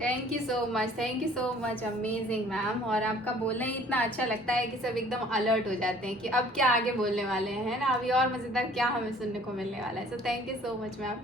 Thank you so much, amazing ma'am. और आपका बोलना ही इतना अच्छा लगता है कि सब एकदम अलर्ट हो जाते हैं कि अब क्या आगे बोलने वाले हैं, है ना, अभी और मज़ेदार क्या हमें सुनने को मिलने वाला है। So thank you so much ma'am.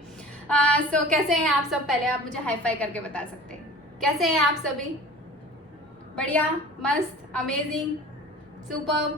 So कैसे हैं आप सब? पहले आप मुझे हाई फाई करके बता सकते हैं कैसे हैं आप सभी? बढ़िया, मस्त, अमेजिंग, सुपर।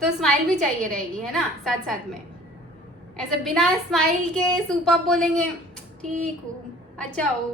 तो स्माइल भी चाहिए रहेगी, है ना, साथ साथ में। ऐसे बिना स्माइल के सुपर बोलेंगे ठीक हूँ, अच्छा हो,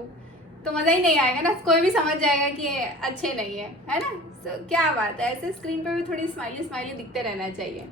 तो मज़ा ही नहीं आएगा ना, कोई भी समझ जाएगा कि ये अच्छे नहीं है ना। सो क्या बात है, ऐसे स्क्रीन पे भी थोड़ी स्माइली स्माइली दिखते रहना चाहिए।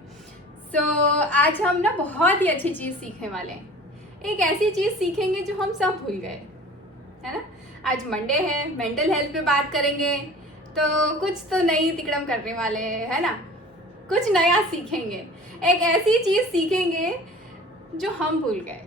सो आज हम ना बहुत ही अच्छी चीज़ सीखने वाले हैं। एक ऐसी चीज़ सीखेंगे जो हम सब भूल गए, है ना। आज मंडे है, मेंटल हेल्थ पे बात करेंगे, तो कुछ तो नई तिकड़म करने वाले हैं, है ना, कुछ नया सीखेंगे, एक ऐसी चीज़ सीखेंगे जो हम भूल गए।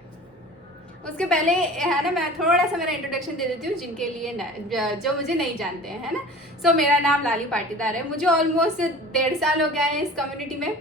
उसके पहले है ना, मैं थोड़ा सा मेरा इंट्रोडक्शन दे देती हूँ जिनके लिए जो मुझे नहीं जानते हैं, है ना। सो मेरा नाम लाली पाटीदार है। मुझे ऑलमोस्ट 1.5 साल हो गया है इस कम्युनिटी में।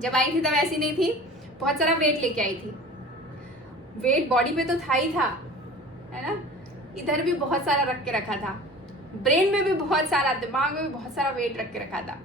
जब आई थी तब ऐसी नहीं थी, बहुत सारा वेट लेके आई थी। वेट बॉडी पे तो था ही था, है ना, इधर भी बहुत सारा रख के रखा था, ब्रेन में भी बहुत सारा, दिमाग में भी बहुत सारा वेट रख के रखा था।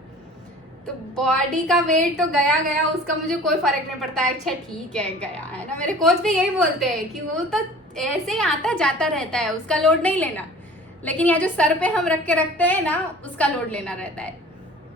तो बॉडी का वेट तो गया गया, उसका मुझे कोई फर्क नहीं पड़ता है, अच्छा ठीक है गया, है ना। मेरे कोच भी यही बोलते हैं कि वो तो ऐसे ही आता जाता रहता है, उसका लोड नहीं लेना, लेकिन यहाँ जो सर पे हम रख के रखते हैं ना, उसका लोड लेना रहता है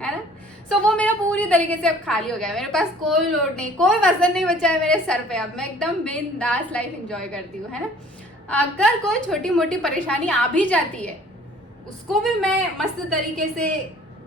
ना। सो वो मेरा पूरी तरीके से अब खाली हो गया, मेरे पास कोई लोड नहीं, कोई वजन नहीं बचा है मेरे सर पे। अब मैं एकदम बिंदास लाइफ एंजॉय करती हूँ, है ना। अगर कोई छोटी मोटी परेशानी आ भी जाती है, उसको भी मैं मस्त तरीके से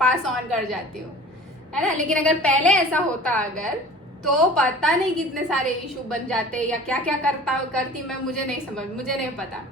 पास ऑन कर जाती हूँ, है ना। लेकिन अगर पहले ऐसा होता अगर, तो पता नहीं कितने सारे इशू बन जाते या क्या क्या करती मैं, मुझे नहीं पता।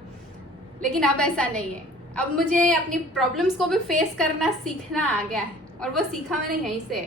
लेकिन अब ऐसा नहीं है, अब मुझे अपनी प्रॉब्लम्स को भी फेस करना सीखना आ गया है, और वो सीखा मैंने यहीं से,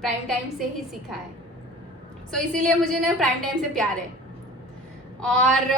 प्राइम टाइम से ही सीखा है। सो इसीलिए मुझे ना प्राइम टाइम से प्यार है, और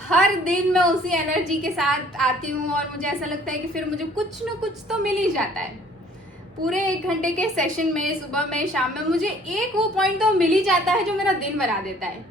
हर दिन मैं उसी एनर्जी के साथ आती हूँ, और मुझे ऐसा लगता है कि फिर मुझे कुछ ना कुछ तो मिल ही जाता है। पूरे 1 घंटे के सेशन में, सुबह में शाम में, मुझे एक वो पॉइंट तो मिल ही जाता है जो मेरा दिन बना देता है।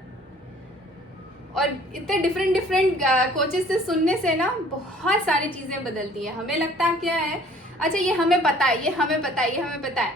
और इतने डिफरेंट कोचेस से सुनने से ना बहुत सारी चीज़ें बदलती हैं। हमें लगता क्या है, अच्छा ये हमें पता है, ये हमें पता है, ये हमें पता है,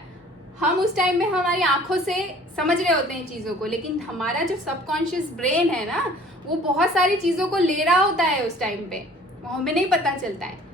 हम उस टाइम में हमारी आंखों से समझ रहे होते हैं चीज़ों को, लेकिन हमारा जो सबकॉन्शियस ब्रेन है ना, वो बहुत सारी चीज़ों को ले रहा होता है उस टाइम पे, वो हमें नहीं पता चलता है।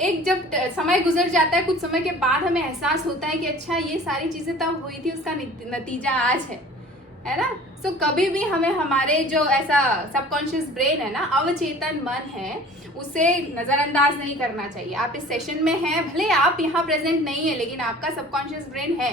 एक जब समय गुजर जाता है, कुछ समय के बाद हमें एहसास होता है कि अच्छा ये सारी चीज़ें तब हुई थी, उसका नतीजा आज है ना। सो कभी भी हमें हमारे जो ऐसा सबकॉन्शियस ब्रेन है ना, अवचेतन मन है, उसे नज़रअंदाज नहीं करना चाहिए। आप इस सेशन में हैं, भले आप यहाँ प्रेजेंट नहीं है, लेकिन आपका सबकॉन्शियस ब्रेन है,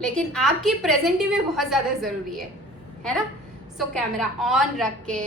लेकिन आपकी प्रेजेंटी भी बहुत ज़्यादा ज़रूरी है ना। सो कैमरा ऑन रख के,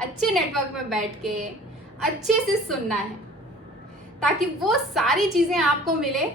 अच्छे नेटवर्क में बैठ के अच्छे से सुनना है, ताकि वो सारी चीज़ें आपको मिले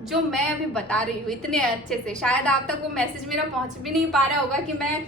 जो मैं अभी बता रही हूँ इतने अच्छे से। शायद आप तक वो मैसेज मेरा पहुँच भी नहीं पा रहा होगा कि मैं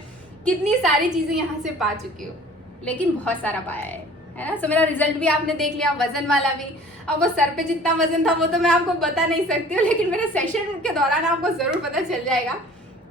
कितनी सारी चीज़ें यहाँ से पा चुकी हूँ, लेकिन बहुत सारा पाया है ना। सो मेरा रिजल्ट भी आपने देख लिया, वजन वाला भी। अब वो सर पे जितना वजन था वो तो मैं आपको बता नहीं सकती हूँ, लेकिन मेरे सेशन के दौरान आपको ज़रूर पता चल जाएगा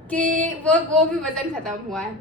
कि वो भी वजन ख़त्म हुआ है।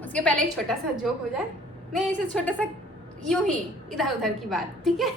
उसके पहले एक छोटा सा जोक हो जाए, नहीं इसे छोटा सा यूं ही इधर उधर की बात, ठीक है।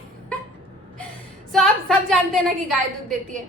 सो आप सब जानते हैं ना कि गाय दूध देती है,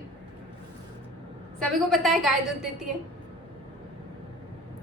सभी को पता है गाय दूध देती है।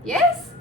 यस,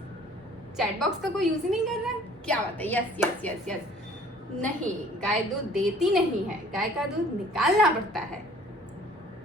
चैट बॉक्स का कोई यूज ही नहीं कर रहा है, क्या बात है। यस यस यस यस, नहीं गाय दूध देती नहीं है, गाय का दूध निकालना पड़ता है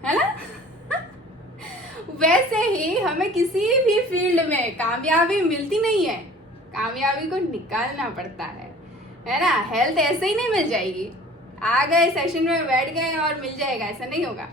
ना। वैसे ही हमें किसी भी फील्ड में कामयाबी मिलती नहीं है, कामयाबी को निकालना पड़ता है ना। हेल्थ ऐसे ही नहीं मिल जाएगी, आ गए सेशन में बैठ गए और मिल जाएगा, ऐसा नहीं होगा।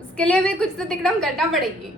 उसके लिए भी कुछ तो तिकड़म करना पड़ेगी,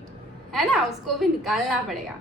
है ना, उसको भी निकालना पड़ेगा,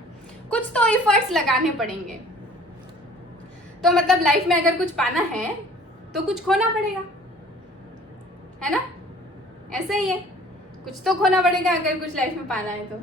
कुछ तो एफर्ट्स लगाने पड़ेंगे। तो मतलब लाइफ में अगर कुछ पाना है तो कुछ खोना पड़ेगा, है ना, ऐसा ही है, कुछ तो खोना पड़ेगा अगर कुछ लाइफ में पाना है तो।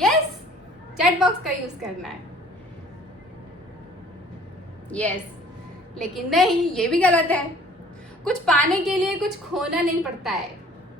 यस, चैट बॉक्स का यूज करना है, यस, लेकिन नहीं, ये भी गलत है। कुछ पाने के लिए कुछ खोना नहीं पड़ता है,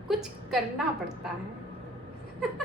कुछ करना पड़ता है।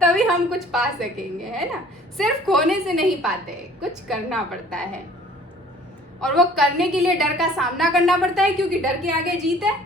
तभी हम कुछ पा सकेंगे, है ना। सिर्फ खोने से नहीं पाते, कुछ करना पड़ता है। और वो करने के लिए डर का सामना करना पड़ता है, क्योंकि डर के आगे जीत है।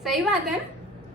सही बात है ना,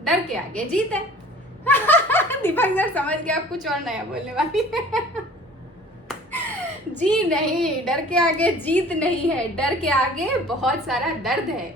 डर के आगे जीत है। दीपक सर समझ गया, आप कुछ और नया बोलने वाली है। जी नहीं, डर के आगे जीत नहीं है, डर के आगे बहुत सारा दर्द है।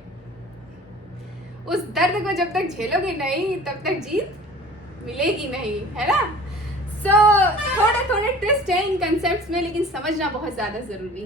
उस दर्द को जब तक झेलोगे नहीं तब तक जीत मिलेगी नहीं, है ना। थोड़े थोड़े ट्विस्ट है इन कंसेप्ट्स में, लेकिन समझना बहुत ज्यादा जरूरी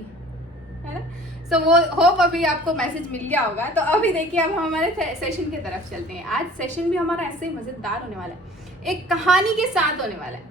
है ना। वो होप अभी आपको मैसेज मिल गया होगा। तो अभी देखिए, अब हम हमारे सेशन की तरफ चलते हैं। आज सेशन भी हमारा ऐसे ही मजेदार होने वाला है, एक कहानी के साथ होने वाला है।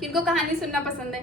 किनको कहानी सुनना पसंद है?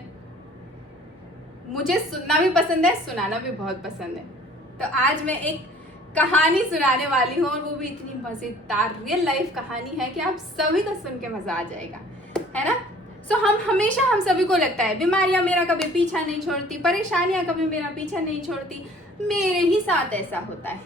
मुझे सुनना भी पसंद है, सुनाना भी बहुत पसंद है। तो आज मैं एक कहानी सुनाने वाली हूँ, और वो भी इतनी मजेदार रियल लाइफ कहानी है कि आप सभी को सुन के मजा आ जाएगा, है ना। हम सभी को लगता है बीमारियां मेरा कभी पीछा नहीं छोड़ती, परेशानियां कभी मेरा पीछा नहीं छोड़ती, मेरे ही साथ ऐसा होता है।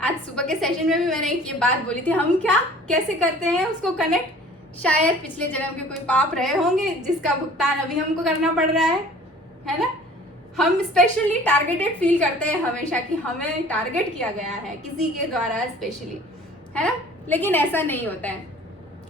आज सुबह के सेशन में भी मैंने एक ये बात बोली थी, हम कैसे करते हैं उसको कनेक्ट। शायद पिछले जन्म के कोई पाप रहे होंगे जिसका भुगतान अभी हमको करना पड़ रहा है ना। हम स्पेशली टारगेटेड फील करते हैं हमेशा कि हमें टारगेट किया गया है किसी के द्वारा स्पेशली, है ना। लेकिन ऐसा नहीं होता है।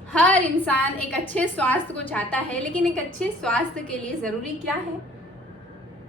हर इंसान एक अच्छे स्वास्थ्य को चाहता है, लेकिन एक अच्छे स्वास्थ्य के लिए जरूरी क्या है?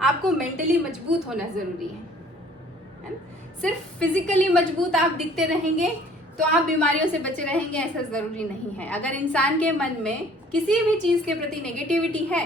आपको मेंटली मजबूत होना जरूरी है ना। सिर्फ फिजिकली मजबूत आप दिखते रहेंगे तो आप बीमारियों से बचे रहेंगे, ऐसा जरूरी नहीं है। अगर इंसान के मन में किसी भी चीज के प्रति नेगेटिविटी है,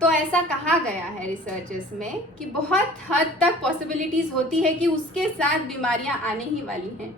तो ऐसा कहा गया है रिसर्चेस में कि बहुत हद तक पॉसिबिलिटीज होती है कि उसके साथ बीमारियां आने ही वाली हैं,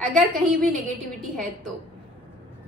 अगर कहीं भी नेगेटिविटी है तो,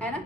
है ना।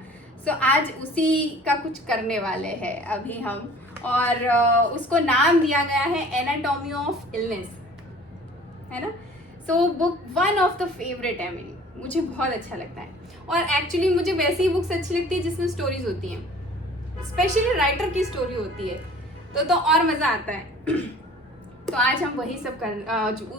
आज उसी का कुछ करने वाले हैं अभी हम, और उसको नाम दिया गया है एनाटॉमी ऑफ इलनेस, है ना। Book one of the favourite है मेरी, मुझे बहुत अच्छा लगता है। और एक्चुअली मुझे वैसी ही बुक्स अच्छी लगती है जिसमें स्टोरीज होती हैं, स्पेशली राइटर की स्टोरी होती है तो और मज़ा आता है। तो आज हम वही सब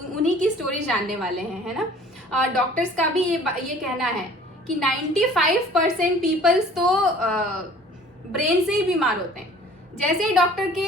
उन्हीं की स्टोरी जानने वाले हैं, है ना। डॉक्टर्स का भी ये कहना है कि 95% पीपल्स तो ब्रेन से ही बीमार होते हैं। जैसे ही डॉक्टर के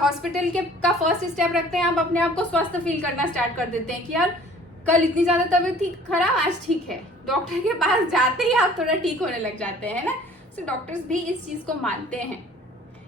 हॉस्पिटल का फर्स्ट स्टेप रखते हैं, आप अपने आप को स्वस्थ फील करना स्टार्ट कर देते हैं कि यार कल इतनी ज़्यादा तबीयत थी खराब, आज ठीक है। डॉक्टर के पास जाते ही आप थोड़ा ठीक होने लग जाते हैं ना। डॉक्टर्स भी इस चीज़ को मानते हैं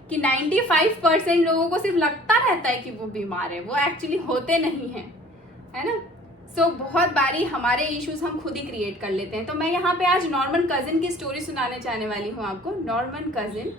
कि 95% लोगों को सिर्फ लगता रहता है कि वो बीमार है, वो एक्चुअली होते नहीं हैं, है ना। बहुत बारी हमारे इश्यूज हम खुद ही क्रिएट कर लेते हैं। तो मैं यहाँ पे आज नॉर्मन कजिन की स्टोरी सुनाने चाहने वाली हूँ आपको। नॉर्मन कजिन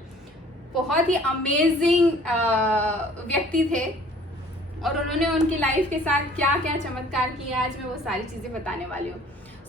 बहुत ही अमेजिंग व्यक्ति थे, और उन्होंने उनकी लाइफ के साथ क्या क्या चमत्कार किए, आज मैं वो सारी चीज़ें बताने वाली हूँ।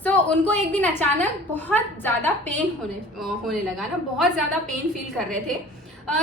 उनको एक दिन अचानक बहुत ज़्यादा पेन होने लगा ना, बहुत ज़्यादा पेन फील कर रहे थे।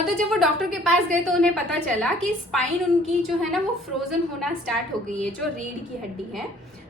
तो जब वो डॉक्टर के पास गए तो उन्हें पता चला कि स्पाइन उनकी जो है ना वो फ्रोजन होना स्टार्ट हो गई है, जो रीढ़ की हड्डी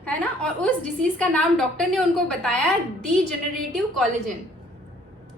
है ना। और उस डिसीज का नाम डॉक्टर ने उनको बताया डीजेनरेटिव कोलेजन,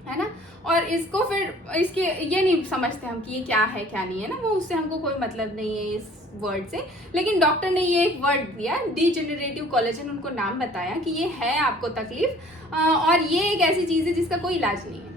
है ना। और इसको फिर ये नहीं समझते हम कि ये क्या है क्या नहीं है ना, वो उससे हमको कोई मतलब नहीं है इस वर्ड से। लेकिन डॉक्टर ने ये एक वर्ड दिया डीजेनरेटिव कोलेजन, उनको नाम बताया कि ये है आपको तकलीफ, और ये एक ऐसी चीज़ है जिसका कोई इलाज नहीं है।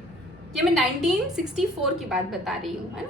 ये मैं 1964 की बात बता रही हूँ, है ना,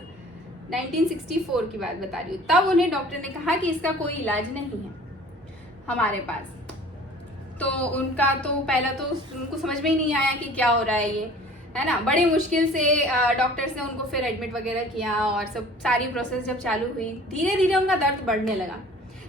1964 की बात बता रही हूँ। तब उन्हें डॉक्टर ने कहा कि इसका कोई इलाज नहीं है हमारे पास। तो उनका तो पहला तो उनको समझ में ही नहीं आया कि क्या हो रहा है ये, है ना। बड़ी मुश्किल से डॉक्टर्स ने उनको फिर एडमिट वगैरह किया, और सब सारी प्रोसेस जब चालू हुई, धीरे धीरे उनका दर्द बढ़ने लगा।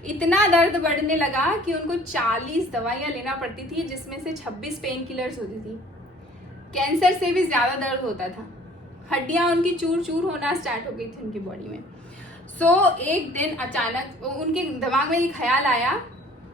इतना दर्द बढ़ने लगा कि उनको 40 दवाइयाँ लेना पड़ती थी, जिसमें से 26 पेन किलर्स होती थी। कैंसर से भी ज़्यादा दर्द होता था, हड्डियाँ उनकी चूर चूर होना स्टार्ट हो गई थी उनकी बॉडी में। एक दिन अचानक उनके दिमाग में ये ख्याल आया,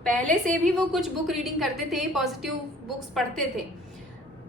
पहले से भी वो कुछ बुक रीडिंग करते थे, पॉजिटिव बुक्स पढ़ते थे,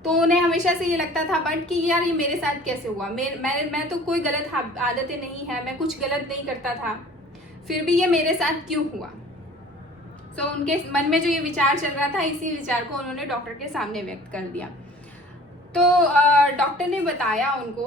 तो उन्हें हमेशा से ये लगता था बट कि यार ये मेरे साथ कैसे हुआ, मैं तो कोई गलत आदतें नहीं है, मैं कुछ गलत नहीं करता था, फिर भी ये मेरे साथ क्यों हुआ। उनके मन में जो ये विचार चल रहा था, इसी विचार को उन्होंने डॉक्टर के सामने व्यक्त कर दिया। तो डॉक्टर ने बताया उनको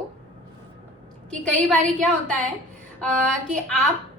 कि कई बारी क्या होता है कि आप,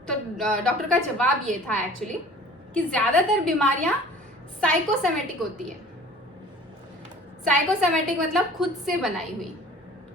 तो डॉक्टर का जवाब ये था एक्चुअली कि ज़्यादातर बीमारियां साइकोसोमैटिक होती है। साइकोसोमैटिक मतलब खुद से बनाई हुई,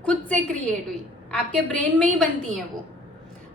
खुद से क्रिएट हुई, आपके ब्रेन में ही बनती हैं वो।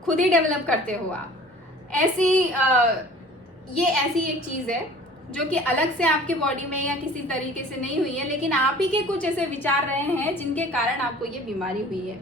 खुद ही डेवलप करते हो आप। ये ऐसी एक चीज़ है जो कि अलग से आपके बॉडी में या किसी तरीके से नहीं हुई है, लेकिन आप ही के कुछ ऐसे विचार रहे हैं जिनके कारण आपको ये बीमारी हुई है।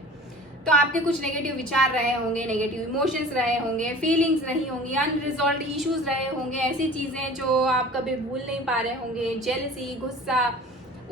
तो आपके कुछ नेगेटिव विचार रहे होंगे, नेगेटिव इमोशंस रहे होंगे, फीलिंग्स रही होंगी, अनरिजॉल्व इश्यूज रहे होंगे, ऐसी चीज़ें जो आप कभी भूल नहीं पा रहे होंगे, जेलसी, गुस्सा,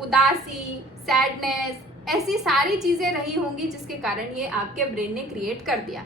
उदासी, सैडनेस, ऐसी सारी चीज़ें रही होंगी जिसके कारण ये आपके ब्रेन ने क्रिएट कर दिया।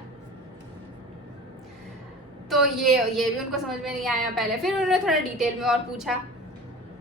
तो ये भी उनको समझ में नहीं आया पहले। फिर उन्होंने थोड़ा डिटेल में और पूछा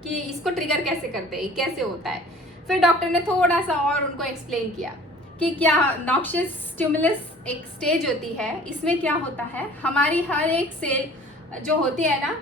कि इसको ट्रिगर कैसे करते हैं, कैसे होता है। फिर डॉक्टर ने थोड़ा सा और उनको एक्सप्लेन किया कि क्या नॉक्शियस स्टिमुलस एक स्टेज होती है, इसमें क्या होता है, हमारी हर एक सेल जो होती है ना,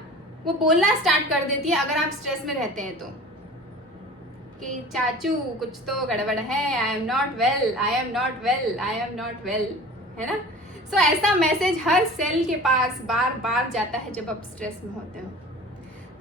वो बोलना स्टार्ट कर देती है अगर आप स्ट्रेस में रहते हैं तो, कि चाचू कुछ तो गड़बड़ है, I am not well, I am not well, I am not well, है ना। सो ऐसा मैसेज हर सेल के पास बार बार जाता है जब आप स्ट्रेस में होते हो।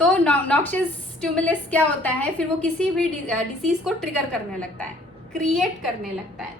तो नॉक्शियस स्टिमुलस क्या होता है, फिर वो किसी भी डिसीज को ट्रिगर करने लगता है, क्रिएट करने लगता है,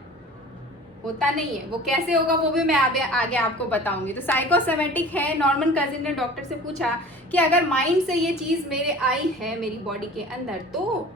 होता नहीं है। वो कैसे होगा वो भी मैं आगे आपको बताऊंगी। तो साइकोसोमेटिक है। नॉर्मन कजिन ने डॉक्टर से पूछा कि अगर माइंड से ये चीज़ मेरे आई है मेरी बॉडी के अंदर, तो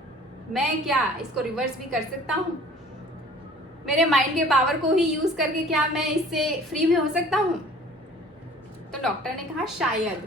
मैं क्या इसको रिवर्स भी कर सकता हूँ, मेरे माइंड के पावर को ही यूज करके क्या मैं इससे फ्री भी हो सकता हूँ। तो डॉक्टर ने कहा शायद,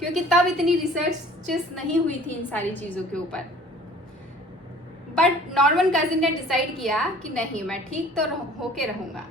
क्योंकि तब इतनी रिसर्चेस नहीं हुई थी इन सारी चीज़ों के ऊपर। बट नॉर्मन कजिन ने डिसाइड किया कि नहीं, मैं ठीक तो होके रहूँगा,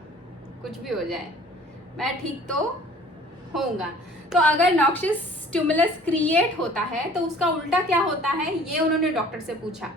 कुछ भी हो जाए मैं ठीक तो होऊंगा। तो अगर नॉक्शियस स्टिमुलस क्रिएट होता है तो उसका उल्टा क्या होता है, ये उन्होंने डॉक्टर से पूछा।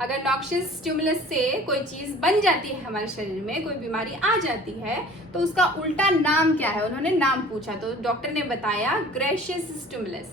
अगर नॉक्शियस स्टिमुलस से कोई चीज़ बन जाती है हमारे शरीर में, कोई बीमारी आ जाती है, तो उसका उल्टा नाम क्या है, उन्होंने नाम पूछा। तो डॉक्टर ने बताया ग्रेशियस स्टिमुलस।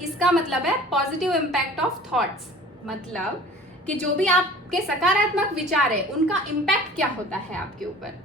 इसका मतलब है पॉजिटिव इम्पैक्ट ऑफ थॉट्स, मतलब कि जो भी आपके सकारात्मक विचार है उनका इम्पैक्ट क्या होता है आपके ऊपर।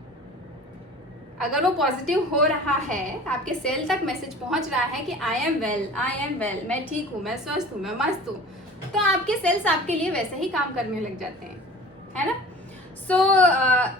अगर वो पॉजिटिव हो रहा है, आपके सेल तक मैसेज पहुंच रहा है कि I am well, I am well, मैं ठीक हूँ, मैं स्वस्थ हूँ, मैं मस्त हूँ, तो आपके सेल्स आपके लिए वैसे ही काम करने लग जाते हैं, है ना। सो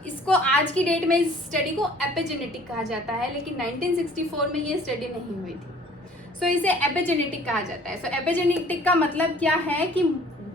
इसको आज की डेट में इस स्टडी को एपिजेनेटिक कहा जाता है, लेकिन 1964 में ये स्टडी नहीं हुई थी। सो इसे एपिजेनेटिक कहा जाता है। सो एपिजेनेटिक का मतलब क्या है कि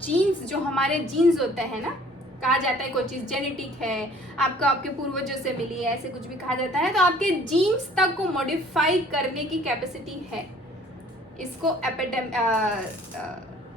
जीन्स, जो हमारे जीन्स होते हैं ना, कहा जाता है कोई चीज़ जेनेटिक है, आपको आपके पूर्वजों से मिली है, ऐसे कुछ भी कहा जाता है, तो आपके जीन्स तक को मॉडिफाई करने की कैपेसिटी है। इसको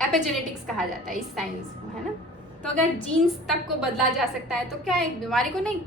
एपिजेनेटिक्स कहा जाता है इस साइंस को, है ना। तो अगर जीन्स तक को बदला जा सकता है तो क्या एक बीमारी को नहीं।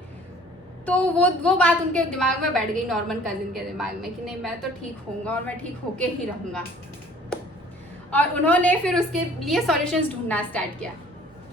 तो वो बात उनके दिमाग में बैठ गई, नॉर्मन कजिन के दिमाग में, कि नहीं मैं तो ठीक होऊंगा और मैं ठीक होके ही रहूँगा। और उन्होंने फिर उसके लिए सॉल्यूशंस ढूंढना स्टार्ट किया,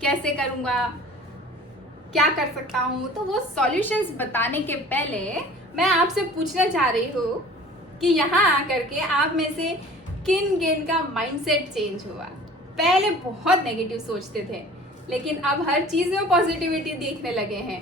कैसे करूँगा, क्या कर सकता हूँ। तो वो सॉल्यूशंस बताने के पहले मैं आपसे पूछना चाह रही हूँ कि यहाँ आकर के आप में से किन का माइंडसेट चेंज हुआ। पहले बहुत नेगेटिव सोचते थे, लेकिन अब हर चीज़ में पॉजिटिविटी देखने लगे हैं।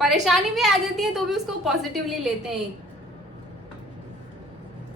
परेशानी भी आ जाती है तो भी उसको पॉजिटिवली लेते हैं।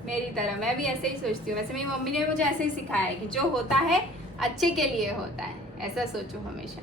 मेरी तरह मैं भी ऐसे ही सोचती हूँ। वैसे मेरी मम्मी ने मुझे ऐसे ही सिखाया है कि जो होता है अच्छे के लिए होता है, ऐसा सोचो हमेशा।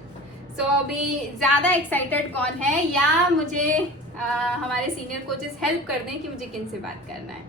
सो अभी ज़्यादा एक्साइटेड कौन है, या मुझे हमारे सीनियर कोचेस हेल्प कर दें कि मुझे किन से बात करना है।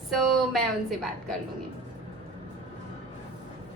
सो मैं उनसे बात कर लूँगी।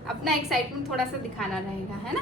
अपना एक्साइटमेंट थोड़ा सा दिखाना रहेगा, है ना,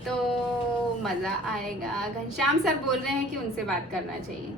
तो मज़ा आएगा। घनश्याम सर बोल रहे हैं कि उनसे बात करना चाहिए।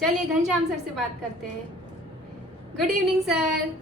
चलिए घनश्याम सर से बात करते हैं। Good evening sir.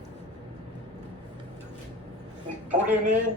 Good evening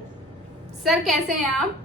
sir, कैसे हैं आप?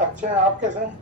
अच्छे हैं, आप कैसे हैं?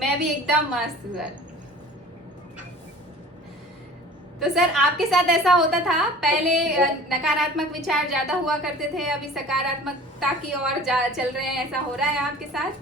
मैं भी एकदम मस्त सर। तो सर आपके साथ ऐसा होता था पहले, नकारात्मक विचार ज्यादा हुआ करते थे, अभी सकारात्मकता की ओर चल रहे हैं, ऐसा हो रहा है आपके साथ?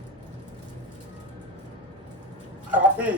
काफी।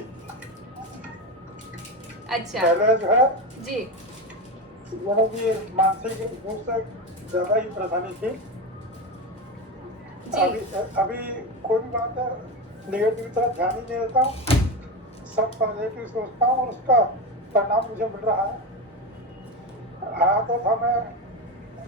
अच्छा पहले जो है जी कि मानसिक रूप से ज्यादा ही परेशानी थी। जी। अभी कोई भी बात है नेगेटिव तरफ ध्यान ही नहीं देता हूँ, सब पॉजिटिव सोचता हूँ और उसका परिणाम मुझे मिल रहा है। आया तो था मैं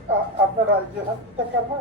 अपना ग्रेजुएशन तक करना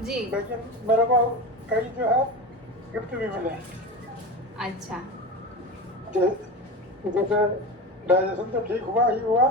जी। लेकिन मेरे को कई जो है गिफ्ट भी मिले। अच्छा। जैसे डाइजेशन तो ठीक हुआ ही हुआ,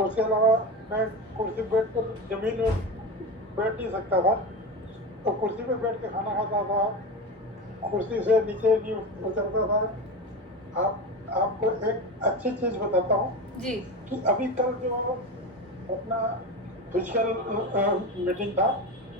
उसके अलावा मैं कुर्सी पे बैठ कर जमीन में बैठ नहीं सकता था, तो कुर्सी पे बैठ के खाना खाता था, कुर्सी से नीचे नहीं उतरता था। आपको एक अच्छी चीज बताता हूँ जी कि अभी कल जो अपना फिजिकल मीटिंग था,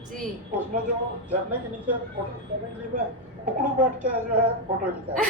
जी। उसमें जो झरने के नीचे फोटो खींचने के लिए मैं उकड़ू बैठ के जो है फोटो खिंचाया।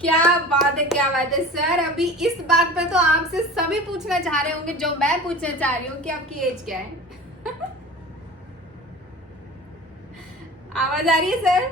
क्या बात है, क्या बात है सर। अभी इस बात पे तो आपसे सभी पूछना चाह रहे होंगे जो मैं पूछना चाह रही हूँ कि आपकी एज क्या है। आवाज आ रही है सर?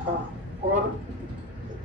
हाँ, और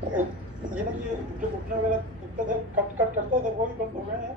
ये ना कि जो उठने वगैरह दिक्कत है, कट कट करते थे वो भी बंद हो गए हैं।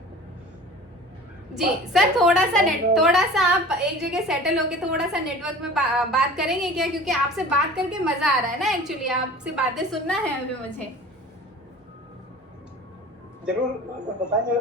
जी सर, थोड़ा सा आप एक जगह सेटल होके थोड़ा सा नेटवर्क में बात करेंगे क्या, क्योंकि आपसे बात करके मजा आ रहा है ना, एक्चुअली आपसे बातें सुनना है अभी मुझे। जरूर बताएंगे।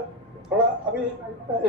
थोड़ा अभी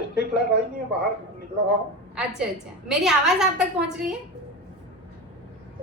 स्ट्रीट लाइट आई नहीं है, बाहर निकला हुआ हूँ। अच्छा अच्छा, मेरी आवाज आप तक पहुंच रही है?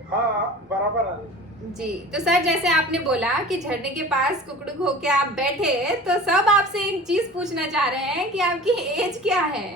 हाँ, बराबर है। जी, तो सर जैसे आपने बोला कि झरने के पास कुकड़ुक होके आप बैठे, तो सब आपसे एक चीज पूछना चाह रहे हैं कि आपकी एज क्या है?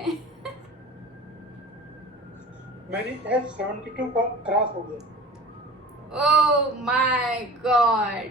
मेरी एज 72 पर क्रॉस हो गई। ओह माय गॉड,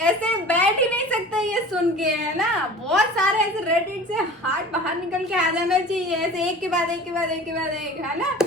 ऐसे बैठ ही नहीं सकते ये सुन के, है ना। बहुत सारे ऐसे रेडिट से हाथ बाहर निकल के आ जाना चाहिए, ऐसे एक के बाद एक के बाद एक के बाद एक, है ना।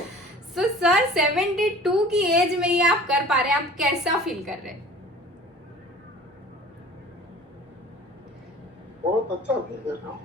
सो सर 72 की एज में ये आप कर पा रहे हैं, आप कैसा फील कर रहे हैं? बहुत अच्छा फील कर रहा हूँ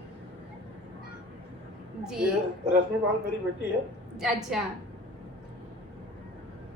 जी। ये रश्मि पाल मेरी बेटी है, अच्छा।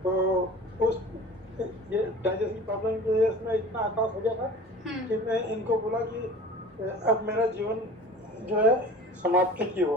तो उस ये डाइजेशन प्रॉब्लम की वजह से मैं इतना हताश हो गया था कि मैं इनको बोला कि अब मेरा जीवन जो है समाप्ति की हो।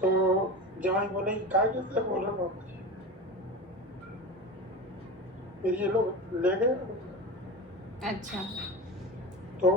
तो जवाई बोले कि क्या कैसे बोल रहे हो, फिर ये लोग ले गए। अच्छा। तो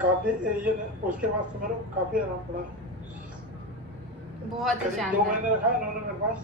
काफी ये उसके बाद से मेरे को काफी आराम पड़ा। बहुत ही करीब 2 शानदार। महीने रखा इन्होंने मेरे पास।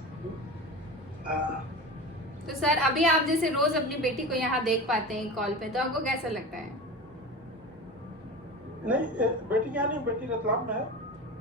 तो सर अभी आप जैसे रोज अपनी बेटी को यहाँ देख पाते हैं कॉल पे, तो आपको कैसा लगता है? नहीं, बेटी क्या नहीं, बेटी रतलाम में है।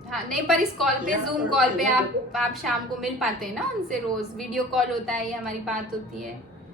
हाँ नहीं, पर इस कॉल पे, यहाँ जूम कॉल पे यहाँ आप शाम को मिल पाते हैं ना उनसे, रोज वीडियो कॉल होता है, ये हमारी बात होती है,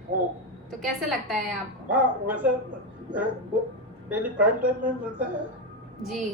हाँ, तो कैसा लगता है आपको? हाँ, वैसे डेली प्राइम टाइम में मिलते हैं। जी।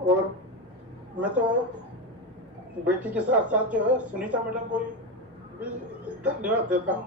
और मैं तो बेटी के साथ साथ जो है सुनीता मैडम को भी धन्यवाद देता हूँ।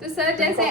तो सर जैसे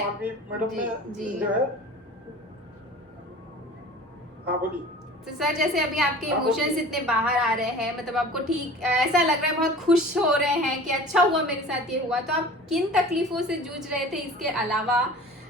मैडम ने जी जो है, हाँ बोलिए। तो सर जैसे अभी आपके इमोशंस इतने बाहर आ रहे हैं, मतलब आपको ठीक ऐसा लग रहा है, बहुत खुश हो रहे हैं कि अच्छा हुआ मेरे साथ ये हुआ, तो आप किन तकलीफों से जूझ रहे थे? इसके अलावा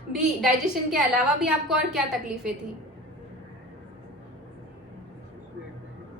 भी, डाइजेशन के अलावा भी आपको और क्या तकलीफें थी?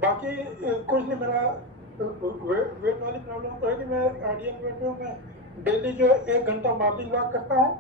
बाकी कुछ नहीं, मेरा वेट वाली प्रॉब्लम तो है कि मैं आइडियल वेट में हूँ। मैं डेली जो 1 घंटा मॉर्निंग वॉक करता हूँ,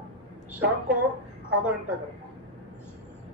शाम को आधा घंटा करता हूँ।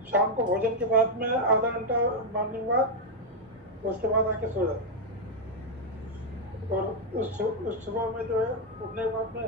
शाम को भोजन के बाद में आधा घंटा मॉर्निंग वॉक, उसके बाद आके सो जाता हूँ। और उस सुबह में जो है उठने के बाद में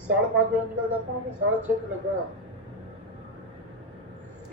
5:30 बजे निकल जाता हूँ, तो 6:30 के लग गया।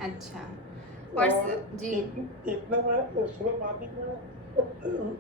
अच्छा। और जी इतने में सुबह मॉर्निंग में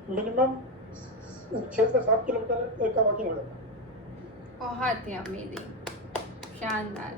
मिनिमम 6 से 7 किलोमीटर का वॉकिंग हो जाता है। बहुत ही अमेजिंग, शानदार।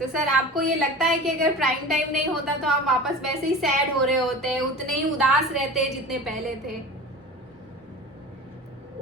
तो सर आपको ये लगता है कि अगर प्राइम टाइम नहीं होता तो आप वापस वैसे ही सैड हो रहे होते, उतने ही उदास रहते जितने पहले थे?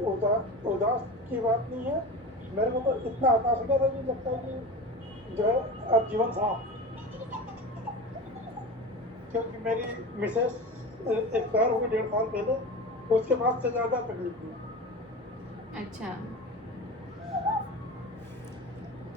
उदास की बात नहीं है, मेरे को तो इतना हताश होता था कि लगता है कि जो है अब जीवन समाप्त। क्योंकि मेरी मिसेस एक्सपायर हो गई 1.5 साल पहले, उसके बाद से ज्यादा तकलीफ हुई। अच्छा,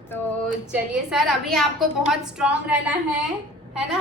तो चलिए सर, अभी आपको बहुत स्ट्रांग रहना है ना,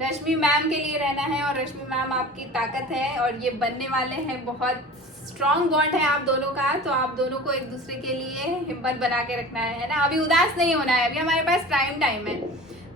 रश्मि मैम के लिए रहना है, और रश्मि मैम आपकी ताकत है, और ये बनने वाले हैं, बहुत स्ट्रांग बॉन्ड है आप दोनों का, तो आप दोनों को एक दूसरे के लिए हिम्मत बना के रखना है ना। अभी उदास नहीं होना है, अभी हमारे पास प्राइम टाइम है,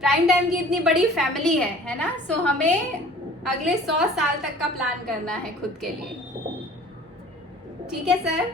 प्राइम टाइम की इतनी बड़ी फैमिली है ना, सो हमें अगले 100 साल तक का प्लान करना है खुद के लिए। ठीक है sir,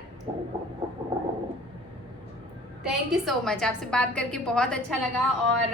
thank you so much. आपसे बात करके बहुत अच्छा लगा। और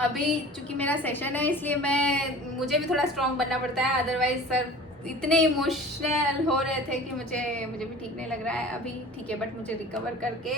अभी चूंकि मेरा सेशन है इसलिए मुझे भी थोड़ा स्ट्रांग बनना पड़ता है, अदरवाइज सर इतने इमोशनल हो रहे थे कि मुझे भी ठीक नहीं लग रहा है अभी। ठीक है, बट मुझे रिकवर करके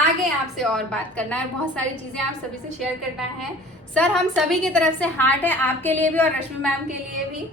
आगे आपसे और बात करना है, बहुत सारी चीज़ें आप सभी से शेयर करना है। सर हम सभी की तरफ से हार्ट है, आपके लिए भी और रश्मि मैम के लिए भी।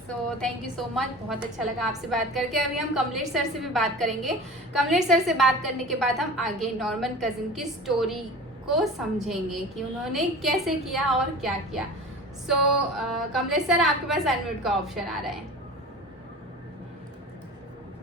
सो थैंक यू सो मच, बहुत अच्छा लगा आपसे बात करके। अभी हम कमलेश सर से भी बात करेंगे। कमलेश सर से बात करने के बाद हम आगे नॉर्मन कजिन की स्टोरी को समझेंगे कि उन्होंने कैसे किया और क्या किया। सो कमलेश सर, आपके पास अनम्यूट का ऑप्शन आ रहा है।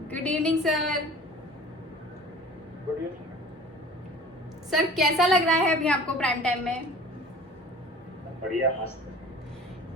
Good evening sir. Good evening sir, कैसा लग रहा है अभी आपको प्राइम टाइम में? बढ़िया, मस्त।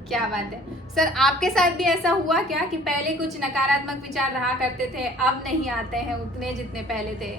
क्या बात है सर, आपके साथ भी ऐसा हुआ क्या कि पहले कुछ नकारात्मक विचार रहा करते थे, अब नहीं आते हैं उतने जितने पहले थे?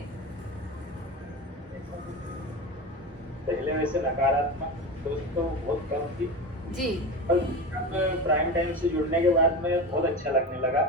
पहले वैसे नकारात्मक सोच तो बहुत कम थी जी। पर अब प्राइम टाइम से जुड़ने के बाद में बहुत अच्छा लगने लगा,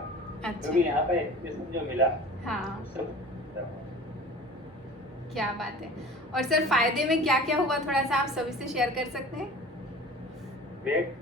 अच्छा, क्योंकि यहाँ का एजुकेशन जो मिला हाँ, सब। क्या बात है। और सर फायदे में क्या क्या हुआ, थोड़ा सा आप सभी से शेयर कर सकते हैं? वेट,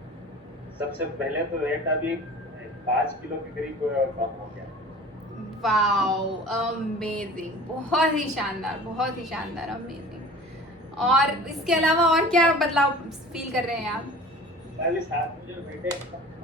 सबसे पहले तो वेट अभी 5 किलो के करीब कम हो गया। वाओ, अमेजिंग, बहुत ही शानदार, बहुत ही शानदार, अमेजिंग। और इसके अलावा और क्या बदलाव फील कर रहे हैं आप? अभी साथ में जो वेट है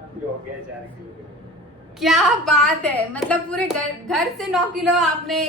अभी हो गया 4 किलो के करीब। क्या बात है, मतलब पूरे घर से 9 किलो आपने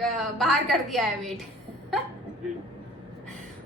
बाहर कर दिया है वेट।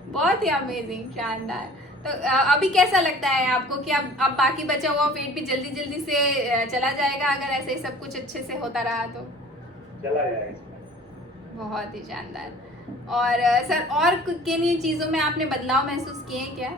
बहुत ही अमेजिंग, शानदार। तो अभी कैसा लगता है आपको कि अब बाकी बचा हुआ वेट भी जल्दी जल्दी से चला जाएगा अगर ऐसे ही सब कुछ अच्छे से होता रहा तो? चला गया इसमें। बहुत ही शानदार। और सर, और किन चीज़ों में आपने बदलाव महसूस किए हैं क्या?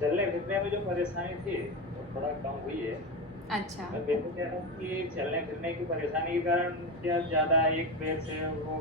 चलने फिरने में जो परेशानी थी वो थोड़ा कम हुई है। अच्छा, मैं बेहतर कह रहा हूँ कि चलने फिरने की परेशानी के कारण क्या ज़्यादा एक पैर से वो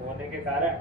होने के कारण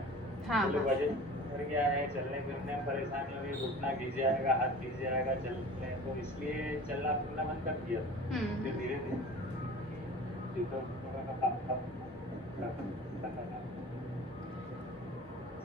हाँ मतलब हाँ, वजन बढ़ गया है, चलने फिरने में परेशानी हो रही है, घुटना घिस जाएगा, हाथ घिस जाएगा चलने, तो इसलिए चलना फिरना बंद कर दिया। फिर धीरे धीरे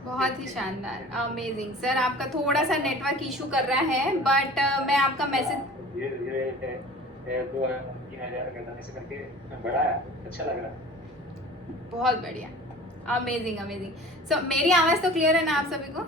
बहुत ही शानदार, अमेजिंग। सर आपका थोड़ा सा नेटवर्क इशू कर रहा है, बट मैं आपका मैसेज धीरे धीरे 2-3 हज़ार का ऐसे करके बढ़ाया, अच्छा लग रहा है। बहुत बढ़िया, अमेजिंग अमेजिंग। सो मेरी आवाज़ तो क्लियर है ना आप सभी को?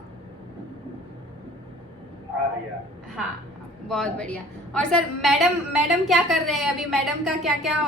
आ रही है। हाँ, बहुत बढ़िया। और सर मैडम क्या कर रहे हैं अभी? मैडम का क्या क्या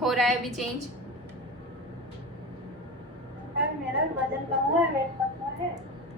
हो रहा है अभी चेंज? मेरा वजन कम हुआ है, वेट कम हुआ है,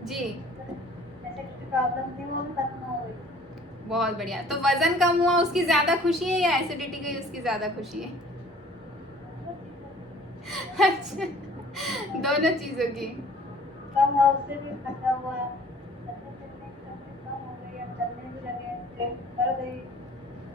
जी, जैसे कुछ प्रॉब्लम थी वो भी खत्म हो गई। बहुत बढ़िया। तो वजन कम हुआ उसकी ज्यादा खुशी है या एसिडिटी की उसकी ज्यादा खुशी है? अच्छा, दोनों चीजों की। कम हुआ, उससे भी खर्चा हुआ, चलने फिरने की तकलीफ कम हो गई, अब चलने भी लगे, स्ट्रेंथ बढ़ गई,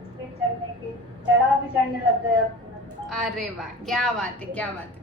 उससे चलने की चढ़ाव भी चढ़ने लग गया अब थोड़ा। अरे वाह, क्या बात है, क्या बात है।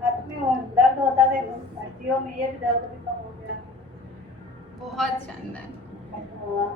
हाथ में दर्द होता था, हड्डियों में ये भी दर्द भी कम हो गया। बहुत शानदार, ऐसा हुआ।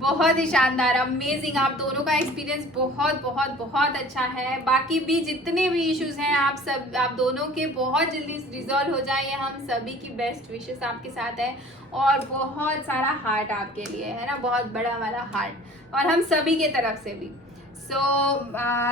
बहुत ही शानदार, अमेजिंग। आप दोनों का एक्सपीरियंस बहुत बहुत बहुत अच्छा है। बाकी भी जितने भी इश्यूज हैं आप दोनों के बहुत जल्दी रिजॉल्व हो जाए, ये हम सभी की बेस्ट विशेस आपके साथ है। और बहुत सारा हार्ट आपके लिए है ना, बहुत बड़ा वाला हार्ट, और हम सभी के तरफ से भी। सो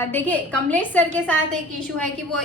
देखिए, कमलेश सर के साथ एक इशू है कि वो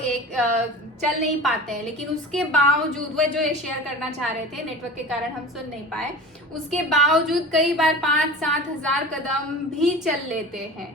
चल नहीं पाते हैं, लेकिन उसके बावजूद वो जो शेयर करना चाह रहे थे, नेटवर्क के कारण हम सुन नहीं पाए, उसके बावजूद कई बार 5-7 हज़ार कदम भी चल लेते हैं,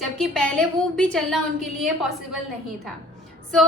जबकि पहले वो भी चलना उनके लिए पॉसिबल नहीं था। सो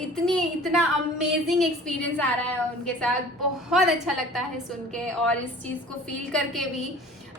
इतना अमेजिंग एक्सपीरियंस आ रहा है उनके साथ, बहुत अच्छा लगता है सुन के और इस चीज़ को फील करके भी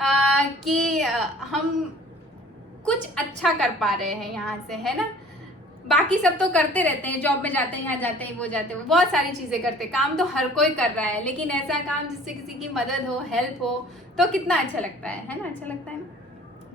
कि हम कुछ अच्छा कर पा रहे हैं यहाँ से, है ना। बाकी सब तो करते रहते हैं, जॉब में जाते हैं, यहाँ जाते हैं, वो जाते हैं, वो बहुत सारी चीज़ें करते हैं, काम तो हर कोई कर रहा है, लेकिन ऐसा काम जिससे किसी की मदद हो, हेल्प हो, तो कितना अच्छा लगता है ना, अच्छा लगता है ना।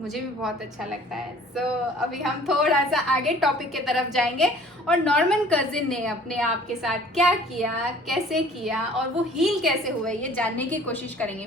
मुझे भी बहुत अच्छा लगता है। सो अभी हम थोड़ा सा आगे टॉपिक की तरफ जाएंगे और नॉर्मन कजिन ने अपने आप के साथ क्या किया, कैसे किया और वो हील कैसे हुए, ये जानने की कोशिश करेंगे।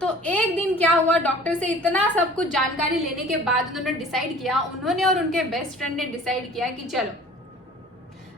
तो एक दिन क्या हुआ, डॉक्टर से इतना सब कुछ जानकारी लेने के बाद उन्होंने डिसाइड किया, उन्होंने और उनके बेस्ट फ्रेंड ने डिसाइड किया कि चलो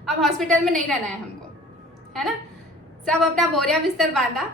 अब हॉस्पिटल में नहीं रहना है हमको, है ना। सब अपना बोरिया बिस्तर बांधा,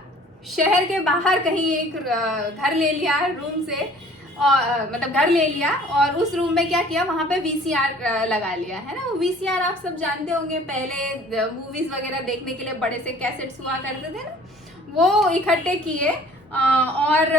शहर के बाहर कहीं एक घर ले लिया रूम से, और मतलब घर ले लिया, और उस रूम में क्या किया, वहाँ पे VCR लगा लिया, है ना। वो VCR आप सब जानते होंगे, पहले मूवीज वगैरह देखने के लिए बड़े से कैसेट्स हुआ करते थे ना, वो इकट्ठे किए और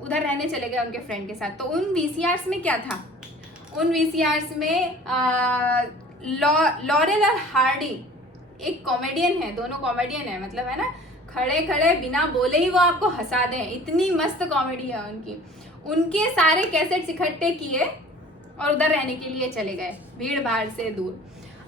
उधर रहने चले गए उनके फ्रेंड के साथ। तो उन VCRs में क्या था, उन VCRs में लॉरेल और हार्डी एक कॉमेडियन है, दोनों कॉमेडियन है, मतलब है ना, खड़े खड़े बिना बोले ही वो आपको हंसा दें, इतनी मस्त कॉमेडी है उनकी। उनके सारे कैसेट्स इकट्ठे किए और उधर रहने के लिए चले गए, भीड़ भाड़ से दूर।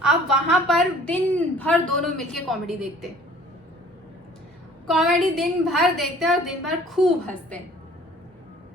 अब वहां पर दिन भर दोनों मिलके कॉमेडी देखते, कॉमेडी दिन भर देखते और दिन भर खूब हंसते,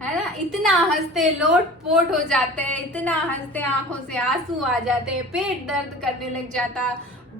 है ना। इतना हंसते, लोट पोट हो जाते, इतना हंसते, आंखों से आंसू आ जाते, पेट दर्द करने लग जाता,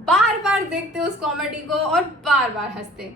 बार बार देखते उस कॉमेडी को और बार बार हंसते,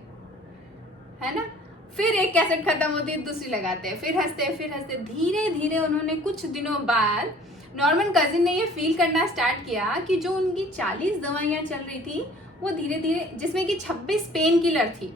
है ना। फिर एक कैसेट खत्म होती है, दूसरी लगाते हैं, फिर हंसते। धीरे धीरे उन्होंने कुछ दिनों बाद, नॉर्मन कजिन ने ये फील करना स्टार्ट किया कि जो उनकी 40 दवाइयाँ चल रही थी वो धीरे धीरे, जिसमें कि 26 पेन किलर थी,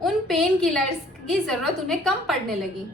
उन पेन किलर्स की ज़रूरत उन्हें कम पड़ने लगी।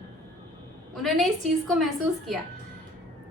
उन्होंने इस चीज़ को महसूस किया।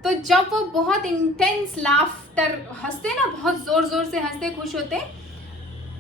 तो जब वो बहुत इंटेंस लाफ्टर हंसते ना, बहुत ज़ोर ज़ोर से हंसते, खुश होते,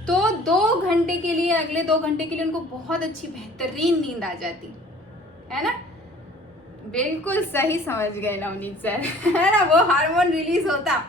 तो 2 घंटे के लिए, अगले 2 घंटे के लिए उनको बहुत अच्छी बेहतरीन नींद आ जाती, है ना। बिल्कुल सही समझ गए नवनीत सर, है ना। वो हार्मोन रिलीज होता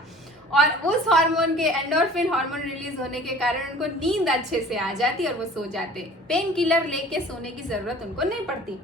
और उस हार्मोन के, एंडोर्फिन हार्मोन रिलीज होने के कारण उनको नींद अच्छे से आ जाती और वो सो जाते। पेन किलर लेके सोने की ज़रूरत उनको नहीं पड़ती।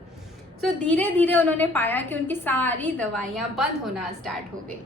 तो धीरे धीरे उन्होंने पाया कि उनकी सारी दवाइयाँ बंद होना स्टार्ट हो गई,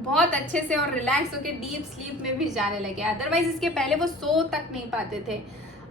बहुत अच्छे से, और रिलैक्स होकर डीप स्लीप में भी जाने लगे। अदरवाइज इसके पहले वो सो तक नहीं पाते थे।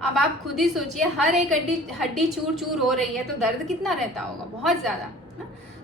अब आप खुद ही सोचिए, हर एक हड्डी चूर चूर हो रही है तो दर्द कितना रहता होगा, बहुत ज़्यादा।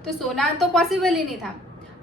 तो सोना तो पॉसिबल ही नहीं था।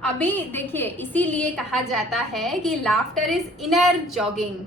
अभी देखिए, इसीलिए कहा जाता है कि लाफ्टर इज इनर जॉगिंग,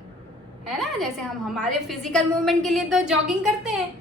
है ना। जैसे हम हमारे फिजिकल मूवमेंट के लिए तो जॉगिंग करते हैं,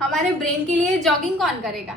हमारे ब्रेन के लिए जॉगिंग कौन करेगा?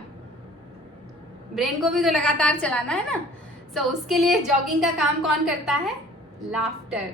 ब्रेन को भी तो लगातार चलाना है ना। सो उसके लिए जॉगिंग का काम कौन करता है? लाफ्टर,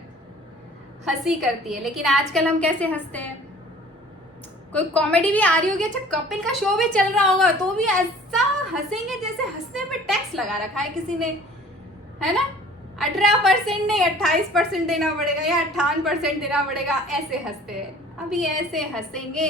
हंसी करती है। लेकिन आजकल हम कैसे हंसते हैं? कोई कॉमेडी भी आ रही होगी, अच्छा कपिल का शो भी चल रहा होगा, तो भी ऐसा हंसेंगे जैसे हंसने पे टैक्स लगा रखा है किसी ने, है ना। 18% नहीं 28% देना पड़ेगा या 58% देना पड़ेगा, ऐसे हंसते हैं। अभी ऐसे हंसेंगे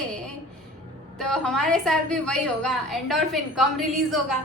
तो हमारे साथ भी वही होगा, एंडोर्फिन कम रिलीज होगा,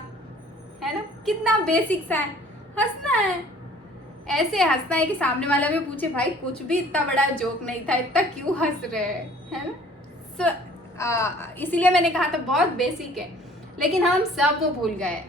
है ना। कितना बेसिक सा है, हंसना है। ऐसे हंसना है कि सामने वाला भी पूछे, भाई कुछ भी इतना बड़ा जोक नहीं था, इतना क्यों हंस रहे हैं, है ना। इसीलिए मैंने कहा था बहुत बेसिक है, लेकिन हम सब वो भूल गए।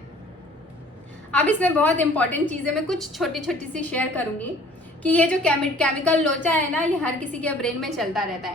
अब इसमें बहुत इंपॉर्टेंट चीज़ें मैं कुछ छोटी छोटी सी शेयर करूँगी कि ये जो केमिकल लोचा है ना, ये हर किसी के ब्रेन में चलता रहता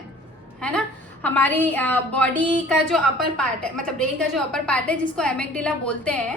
है ना। हमारी बॉडी का जो अपर पार्ट है, मतलब ब्रेन का जो अपर पार्ट है, जिसको एमिगडाला बोलते हैं,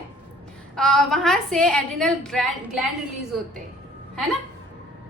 वहाँ से एड्रिनल ग्लैंड रिलीज होते हैं, है ना।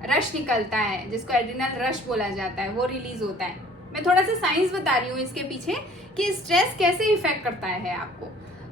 रश निकलता है, जिसको एड्रिनल रश बोला जाता है, वो रिलीज होता है। मैं थोड़ा सा साइंस बता रही हूँ इसके पीछे कि स्ट्रेस कैसे इफेक्ट करता है आपको।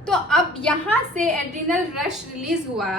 तो अब यहाँ से एड्रिनल रश रिलीज हुआ,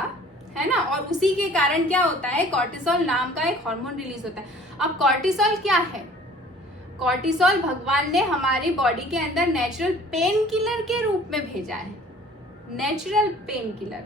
है ना, और उसी के कारण क्या होता है, कॉर्टिसोल नाम का एक हार्मोन रिलीज होता है। अब कॉर्टिसोल क्या है? कॉर्टिसोल भगवान ने हमारी बॉडी के अंदर नेचुरल पेन किलर के रूप में भेजा है, नेचुरल पेन किलर,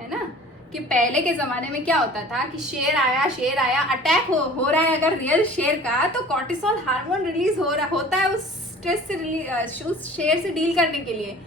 है ना। कि पहले के ज़माने में क्या होता था कि शेर आया, अटैक हो रहा है अगर रियल शेर का, तो कॉर्टिसोल हार्मोन रिलीज होता है उस स्ट्रेस से, उस शेर से डील करने के लिए।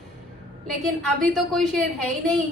लेकिन अभी तो कोई शेर है ही नहीं,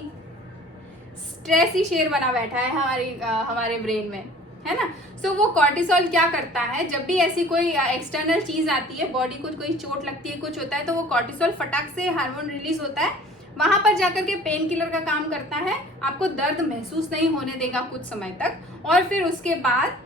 स्ट्रेस ही शेर बना बैठा है हमारे ब्रेन में, है ना। सो वो कॉर्टिसोल क्या करता है, जब भी ऐसी कोई एक्सटर्नल चीज़ आती है, बॉडी को कोई चोट लगती है, कुछ होता है, तो वो कॉर्टिसोल फटाक से हार्मोन रिलीज होता है, वहाँ पर जाकर के पेन किलर का काम करता है, आपको दर्द महसूस नहीं होने देगा कुछ समय तक, और फिर उसके बाद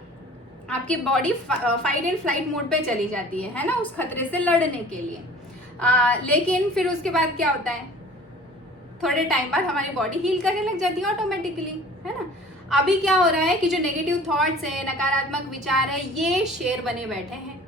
आपकी body fight and flight mode पे चली जाती है ना, उस खतरे से लड़ने के लिए। लेकिन फिर उसके बाद क्या होता है, थोड़े टाइम बाद हमारी बॉडी हील करने लग जाती है ऑटोमेटिकली, है ना। अभी क्या हो रहा है कि जो नेगेटिव थॉट्स है, नकारात्मक विचार है, ये शेर बने बैठे हैं।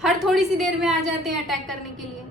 हर थोड़ी सी देर में आ जाते हैं अटैक करने के लिए।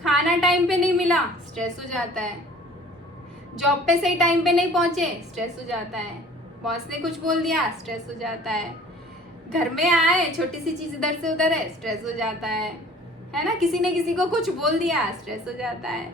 खाना टाइम पे नहीं मिला, स्ट्रेस हो जाता है। जॉब पे सही टाइम पे नहीं पहुंचे, स्ट्रेस हो जाता है। बॉस ने कुछ बोल दिया, स्ट्रेस हो जाता है। घर में आए, छोटी सी चीज इधर से उधर है, स्ट्रेस हो जाता है ना। किसी ने किसी को कुछ बोल दिया, स्ट्रेस हो जाता है।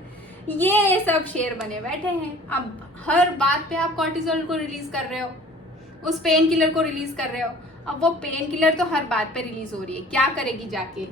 ये सब शेर बने बैठे हैं। अब हर बात पे आप कॉर्टिसोल को रिलीज कर रहे हो, उस पेन किलर को रिलीज कर रहे हो। अब वो पेन किलर तो हर बात पे रिलीज हो रही है, क्या करेगी जाके?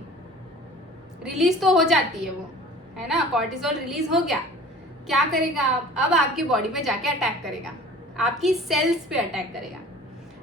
रिलीज तो हो जाती है वो, है ना। कॉर्टिसोल रिलीज हो गया, क्या करेगा? अब आपकी बॉडी में जाके अटैक करेगा, आपकी सेल्स पे अटैक करेगा।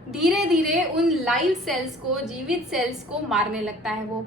धीरे धीरे उन लाइव सेल्स को, जीवित सेल्स को मारने लगता है वो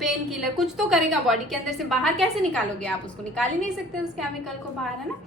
पेन किलर। कुछ तो करेगा बॉडी के अंदर से। बाहर कैसे निकालोगे आप उसको? निकाल ही नहीं सकते उस केमिकल को बाहर, है ना।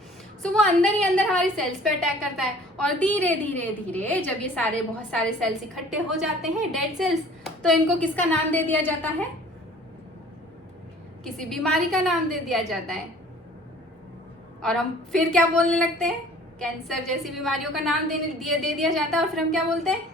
सो वो अंदर ही अंदर हमारी सेल्स पे अटैक करता है। और धीरे धीरे धीरे जब ये सारे बहुत सारे सेल्स इकट्ठे हो जाते हैं, डेड सेल्स, तो इनको किसका नाम दे दिया जाता है? किसी बीमारी का नाम दे दिया जाता है। और हम फिर क्या बोलने लगते हैं? कैंसर जैसी बीमारियों का नाम दे दिया जाता है। और फिर हम क्या बोलते हैं?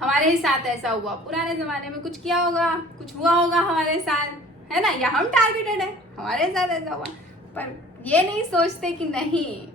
हमारे ही साथ ऐसा हुआ, पुराने जमाने में कुछ किया होगा, कुछ हुआ होगा हमारे साथ, है ना। या हम टारगेटेड है, हमारे साथ ऐसा हुआ। पर ये नहीं सोचते कि नहीं,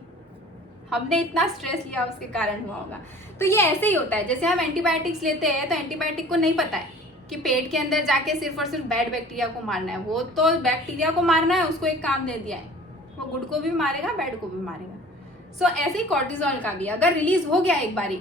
हमने इतना स्ट्रेस लिया उसके कारण हुआ होगा। तो ये ऐसे ही होता है। जैसे हम एंटीबायोटिक्स लेते हैं तो एंटीबायोटिक को नहीं पता है कि पेट के अंदर जाके सिर्फ और सिर्फ बैड बैक्टीरिया को मारना है। वो तो बैक्टीरिया को मारना है, उसको एक काम दे दिया है, वो गुड को भी मारेगा, बैड को भी मारेगा। सो ऐसे ही कॉर्टिसोल का भी अगर रिलीज हो गया एक बारी,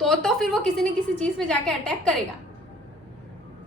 तो फिर वो किसी न किसी चीज पे जाके अटैक करेगा,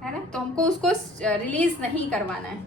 है ना। तो हमको उसको रिलीज नहीं करवाना है,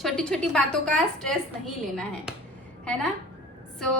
छोटी छोटी बातों का स्ट्रेस नहीं लेना है ना। सो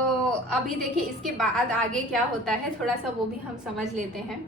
अभी देखिए इसके बाद आगे क्या होता है, थोड़ा सा वो भी हम समझ लेते हैं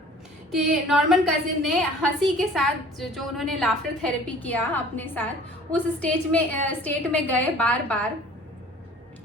कि नॉर्मन कजिन ने हंसी के साथ जो उन्होंने लाफ्टर थेरेपी किया अपने साथ, उस स्टेट में गए बार बार।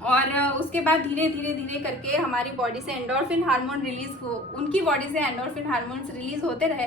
और उसके बाद धीरे धीरे करके हमारी बॉडी से एंडोर्फिन हार्मोन रिलीज हो, उनकी बॉडी से एंडोर्फिन हार्मोन्स रिलीज होते रहे,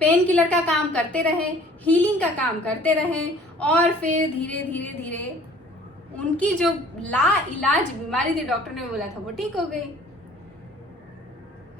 पेन किलर का काम करते रहे, हीलिंग का काम करते रहे। और फिर धीरे धीरे उनकी जो ला इलाज बीमारी थी, डॉक्टर ने बोला था, वो ठीक हो गई,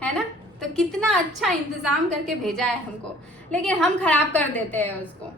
है ना। तो कितना अच्छा इंतजाम करके भेजा है हमको, लेकिन हम खराब कर देते हैं उसको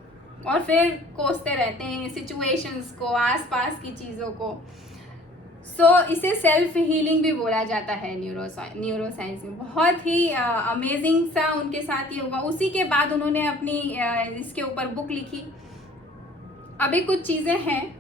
और फिर कोसते रहते हैं सिचुएशंस को, आसपास की चीज़ों को। सो इसे सेल्फ हीलिंग भी बोला जाता है न्यूरोसाइंस में। बहुत ही अमेजिंग सा उनके साथ ये हुआ। उसी के बाद उन्होंने अपनी इसके ऊपर बुक लिखी। अभी कुछ चीज़ें हैं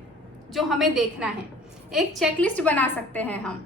जो हमें देखना है। एक चेकलिस्ट बना सकते हैं हम,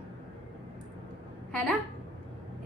है ना।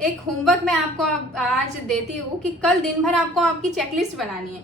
एक होमवर्क मैं आपको आज देती हूँ कि कल दिन भर आपको आपकी चेकलिस्ट बनानी है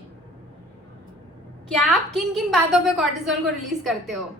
कि आप किन किन बातों पे कॉर्टिसोल को रिलीज करते हो।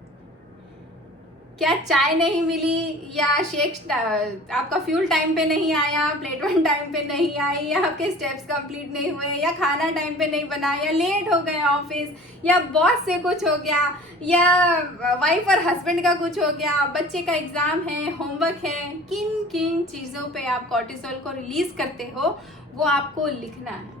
क्या चाय नहीं मिली, या शेक आपका फ्यूल टाइम पे नहीं आया, प्लेटवन टाइम पे नहीं आई, या आपके स्टेप्स कंप्लीट नहीं हुए, या खाना टाइम पे नहीं बना, या लेट हो गए ऑफिस, या बॉस से कुछ हो गया, या वाइफ और हस्बैंड का कुछ हो गया, बच्चे का एग्जाम है, होमवर्क है। किन किन चीज़ों पे आप कॉर्टिसोल को रिलीज करते हो वो आपको लिखना है।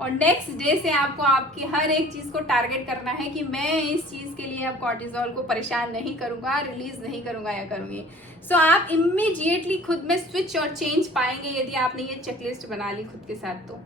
और नेक्स्ट डे से आपको आपकी हर एक चीज़ को टारगेट करना है कि मैं इस चीज़ के लिए अब कॉर्टिसोल को परेशान नहीं करूँगा, रिलीज नहीं करूँगा या करूँगी। सो आप इमीडिएटली खुद में स्विच और चेंज पाएंगे यदि आपने ये चेकलिस्ट बना ली खुद के साथ। तो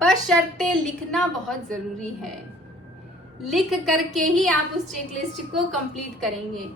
बशर्ते लिखना बहुत ज़रूरी है, लिख करके ही आप उस चेकलिस्ट को कंप्लीट करेंगे,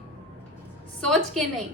सोच के नहीं,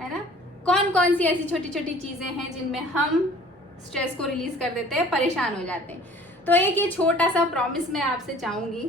है ना। कौन कौन सी ऐसी छोटी छोटी चीज़ें हैं जिनमें हम स्ट्रेस को रिलीज कर देते हैं, परेशान हो जाते हैं। तो एक ये छोटा सा प्रॉमिस मैं आपसे चाहूँगी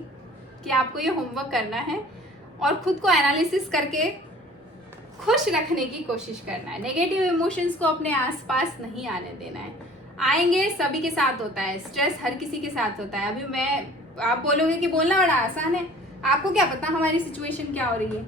कि आपको ये होमवर्क करना है और खुद को एनालिसिस करके खुश रखने की कोशिश करना है। नेगेटिव इमोशंस को अपने आसपास नहीं आने देना है। आएंगे, सभी के साथ होता है, स्ट्रेस हर किसी के साथ होता है। अभी आप बोलोगे कि बोलना बड़ा आसान है, आपको क्या पता हमारी सिचुएशन क्या हो रही है।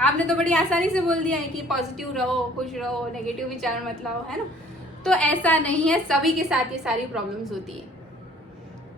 आपने तो बड़ी आसानी से बोल दिया है कि पॉजिटिव रहो, खुश रहो, नेगेटिव विचार मत लाओ, है ना। तो ऐसा नहीं है, सभी के साथ ये सारी प्रॉब्लम्स होती है।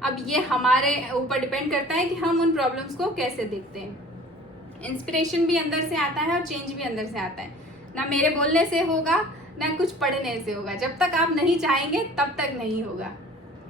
अब ये हमारे ऊपर डिपेंड करता है कि हम उन प्रॉब्लम्स को कैसे देखते हैं। इंस्पिरेशन भी अंदर से आता है और चेंज भी अंदर से आता है। ना मेरे बोलने से होगा, ना कुछ पढ़ने से होगा। जब तक आप नहीं चाहेंगे तब तक नहीं होगा,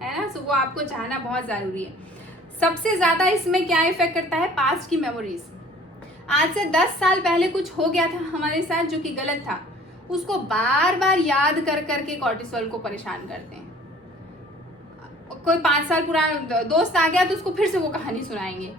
है ना। सो वो आपको चाहना बहुत ज़रूरी है। सबसे ज़्यादा इसमें क्या इफेक्ट करता है? पास्ट की मेमोरीज। आज से 10 साल पहले कुछ हो गया था हमारे साथ जो कि गलत था, उसको बार बार याद कर करके कॉर्टिसोल को परेशान करते हैं। कोई 5 साल पुराना दोस्त आ गया तो उसको फिर से वो कहानी सुनाएंगे,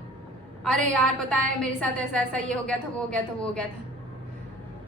अरे यार पता है मेरे साथ ऐसा ऐसा ये हो गया था, वो हो गया था, वो हो गया था।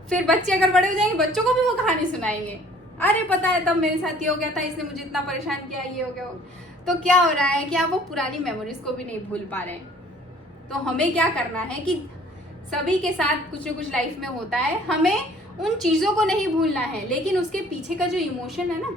फिर बच्चे अगर बड़े हो जाएंगे, बच्चों को भी वो कहानी सुनाएंगे, अरे पता है तब मेरे साथ ये हो गया था, इसने मुझे इतना परेशान किया, ये हो गया वो। तो क्या हो रहा है कि आप वो पुरानी मेमोरीज को भी नहीं भूल पा रहे हैं। तो हमें क्या करना है कि सभी के साथ कुछ न कुछ लाइफ में होता है, हमें उन चीज़ों को नहीं भूलना है, लेकिन उसके पीछे का जो इमोशन है ना,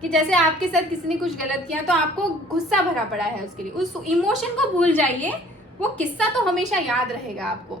कि जैसे आपके साथ किसी ने कुछ गलत किया तो आपको गुस्सा भरा पड़ा है उसके लिए, उस इमोशन को भूल जाइए। वो किस्सा तो हमेशा याद रहेगा आपको,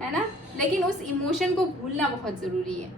है ना, लेकिन उस इमोशन को भूलना बहुत ज़रूरी है।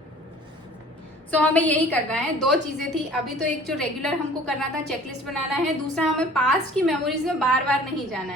सो हमें यही करना है। 2 चीज़ें थी अभी, तो एक जो रेगुलर हमको करना था चेकलिस्ट बनाना है, दूसरा हमें पास्ट की मेमोरीज में बार बार नहीं जाना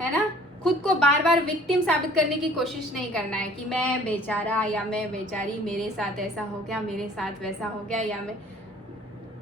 है ना, खुद को बार बार विक्टिम साबित करने की कोशिश नहीं करना है कि मैं बेचारा या मैं बेचारी, मेरे साथ ऐसा हो गया, मेरे साथ वैसा हो गया, या मैं,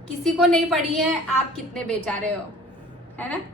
किसी को नहीं पड़ी है आप कितने बेचारे हो, है ना।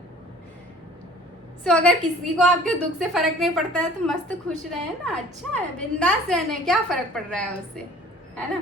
सो अगर किसी को आपके दुख से फर्क नहीं पड़ता है तो मस्त खुश रहे ना, अच्छा है, बिंदास रहने, क्या फर्क पड़ रहा है उससे, है ना।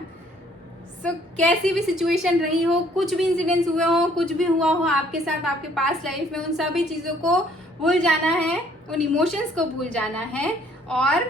सो कैसी भी सिचुएशन रही हो, कुछ भी इंसिडेंट्स हुए हो, कुछ भी हुआ हो आपके साथ आपके पास लाइफ में, उन सभी चीज़ों को भूल जाना है, उन इमोशंस को भूल जाना है, और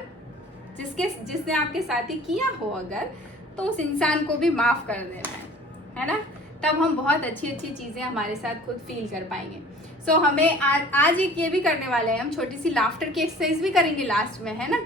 जिसने आपके साथ ही किया हो अगर, तो उस इंसान को भी माफ़ कर देना है ना। तब हम बहुत अच्छी अच्छी चीज़ें हमारे साथ खुद फील कर पाएंगे। सो हमें आज एक ये भी करने वाले हैं, हम छोटी सी लाफ्टर की एक्सरसाइज भी करेंगे लास्ट में, है ना।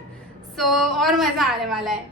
सो और मज़ा आने वाला है।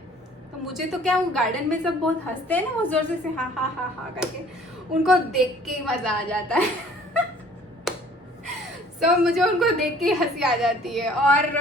तो मुझे तो क्या, वो गार्डन में सब बहुत हंसते हैं ना, वो ज़ोर से हाँ हाँ हाँ हाँ करके, उनको देख के ही मज़ा आ जाता है। सो मुझे उनको देख के हंसी आ जाती है। और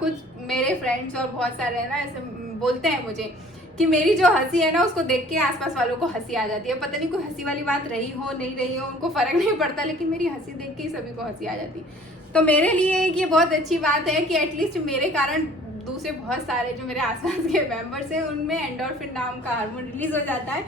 कुछ मेरे फ्रेंड्स और बहुत सारे हैं ना, ऐसे बोलते हैं मुझे कि मेरी जो हंसी है ना, उसको देख के आसपास वालों को हंसी आ जाती है। पता नहीं कोई हंसी वाली बात रही हो नहीं रही हो, उनको फ़र्क नहीं पड़ता, लेकिन मेरी हंसी देख के ही सभी को हंसी आ जाती है। तो मेरे लिए ये बहुत अच्छी बात है कि एटलीस्ट मेरे कारण दूसरे बहुत सारे जो मेरे आसपास के मेंबर्स हैं, उनमें एंडोर्फिन नाम का हार्मोन रिलीज हो जाता है,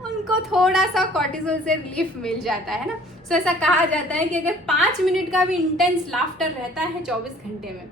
उनको थोड़ा सा कॉर्टिसोल से रिलीफ मिल जाता है ना। सो ऐसा कहा जाता है कि अगर 5 मिनट का भी इंटेंस लाफ्टर रहता है 24 घंटे में,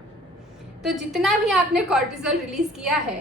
तो जितना भी आपने कॉर्टिसोल रिलीज किया है,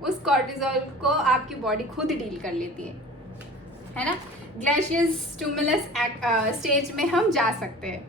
उस कॉर्टिसोल को आपकी बॉडी खुद डील कर लेती है ना। ग्लेशियस स्टिमुलस स्टेज में हम जा सकते हैं।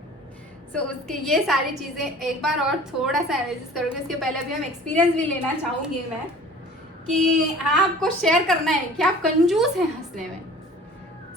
सो उसके ये सारी चीज़ें एक बार और थोड़ा सा एनालिसिस करोगे। इसके पहले अभी हम एक्सपीरियंस भी लेना चाहूँगी मैं, कि आपको शेयर करना है कि आप कंजूस हैं हंसने में,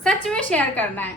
सच में शेयर करना है।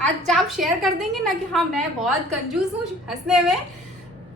आज आप शेयर कर देंगे ना कि हाँ मैं बहुत कंजूस हूँ हंसने में,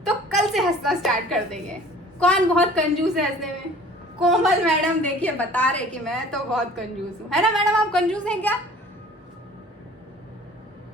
तो कल से हंसना स्टार्ट कर देंगे। कौन बहुत कंजूस है हंसने में? कोमल मैडम देखिए बता रहे कि मैं तो बहुत कंजूस हूँ, है ना मैडम। आप कंजूस हैं क्या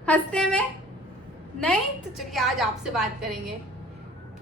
हंसते में? नहीं? तो चलिए आज आपसे बात करेंगे,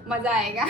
मजा आएगा।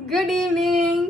Good evening.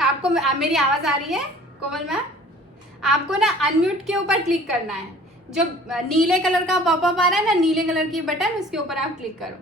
आपको मेरी आवाज आ रही है कोमल मैम? आपको ना अनम्यूट के ऊपर क्लिक करना है, जो नीले कलर का पॉपअप आ रहा है ना, नीले कलर की बटन, उसके ऊपर आप क्लिक करो,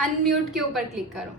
अनम्यूट के ऊपर क्लिक करो।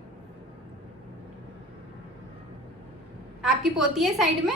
आपकी पोती है साइड में?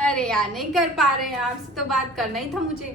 अरे यार नहीं कर पा रहे हैं, आपसे तो बात करना ही था मुझे।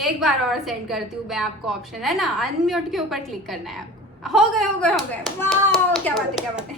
एक बार और सेंड करती हूँ मैं आपको, ऑप्शन है ना अनम्यूट के ऊपर क्लिक करना है आपको। हो गए हो गए हो गए, वाह क्या बात है क्या बात है।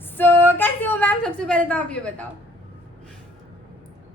सो कैसे हो मैम? सबसे पहले तो आप ये बताओ।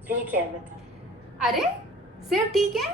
ठीक है बता। अरे सिर्फ ठीक है?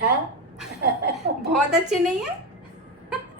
हाँ। बहुत अच्छे नहीं है?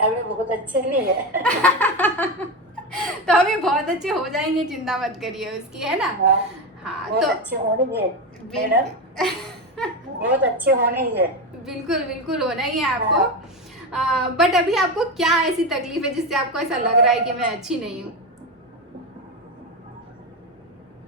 अभी बहुत अच्छे नहीं है। तो अभी बहुत अच्छे हो जाएंगे, चिंता मत करिए उसकी, है ना। हाँ, हाँ बहुत तो अच्छे होने हैं मैडम, बहुत अच्छे होने ही है। बिल्कुल बिल्कुल होना ही है आपको। बट अभी आपको क्या ऐसी तकलीफ है जिससे आपको ऐसा लग रहा है कि मैं अच्छी नहीं हूँ?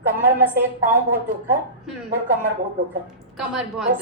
कमर में से एक पाँव बहुत दुखा और कमर बहुत दुखा, कमर और बहुत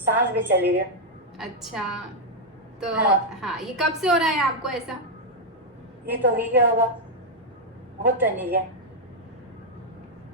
सांस भी चली गई। अच्छा तो हाँ। ये कब से हो रहा है आपको ऐसा? ये तो ही क्या होगा, होता नहीं है।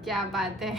क्या बात है।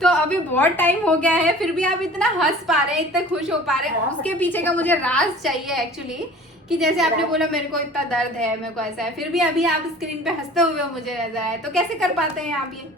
तो अभी बहुत टाइम हो गया है, फिर भी आप इतना हंस पा रहे हैं, इतने खुश हो पा रहे हैं। हाँ। उसके पीछे का मुझे राज चाहिए एक्चुअली, कि जैसे आपने बोला मेरे को इतना दर्द है, मेरे को ऐसा है, फिर भी अभी आप स्क्रीन पे हंसते हुए मुझे नजर आए, तो कैसे कर पाते हैं आप ये?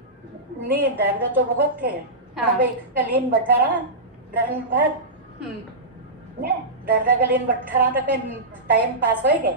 नहीं, दर्द तो बहुत थे। हाँ। कलीन बैठा रहा दिन भर, दर्द कलीन बैठा रहा तो फिर टाइम पास हो गए।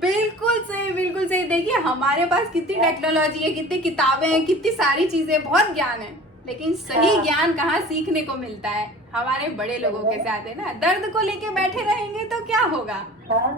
बिल्कुल सही, बिल्कुल सही। देखिए हमारे पास कितनी टेक्नोलॉजी है, कितनी किताबें हैं, कितनी सारी चीजें, बहुत ज्ञान है, लेकिन सही हाँ। ज्ञान कहाँ सीखने को मिलता है? हमारे बड़े लोगों के साथ है ना। दर्द को लेके बैठे रहेंगे तो क्या होगा? हाँ,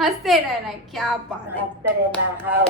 हंसते रहना है। क्या बात है, हंसते रहना। हाँ,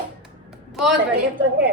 बहुत बढ़िया। तकलीफ तो है।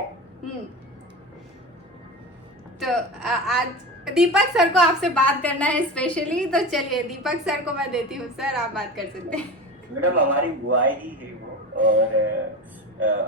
तो आज दीपक सर को आपसे बात करना है स्पेशली, तो चलिए दीपक सर को मैं देती हूँ। सर आप बात कर सकते हैं। मैडम हमारी बुआ ही है वो, और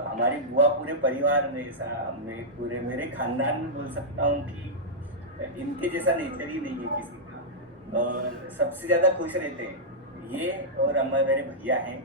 हमारी बुआ पूरे परिवार में ऐसा, मैं पूरे मेरे खानदान में बोल सकता हूँ कि इनके जैसा नेचर ही नहीं है किसी का, और सबसे ज्यादा खुश रहते हैं ये, और हमारे मेरे भैया हैं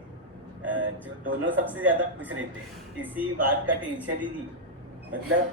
जो दोनों सबसे ज्यादा खुश रहते हैं, किसी बात का टेंशन ही नहीं। मतलब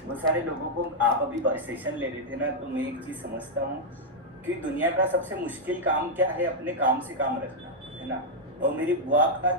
बहुत सारे लोगों को, आप अभी सेशन ले रहे थे ना, तो मैं एक चीज समझता हूँ कि दुनिया का सबसे मुश्किल काम क्या है? अपने काम से काम रखना, है ना। और मेरी बुआ का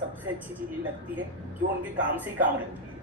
सबसे अच्छी चीज ये लगती है कि वो उनके काम से ही काम रखती है,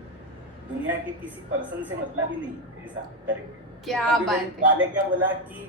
दुनिया के किसी पर्सन से मतलब ही नहीं ऐसा करे। क्या बात है। वाले क्या बोला कि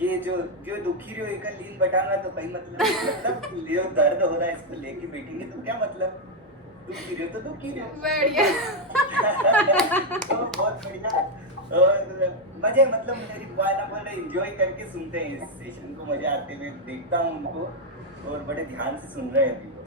ये जो दुखी रहो एक लीन बटाना, तो कहीं मतलब जो दर्द हो रहा है इसको लेके बैठेंगे तो क्या मतलब, दुखी रहो तो दुखी रहो। बढ़िया। तो बहुत बढ़िया। और मजे, मतलब मेरी बुआ ना बोल रहे, एंजॉय करके सुनते हैं इस सेशन को, मजा आते हुए देखता हूँ उनको, और बड़े ध्यान से सुन रहे हैं अभी वो।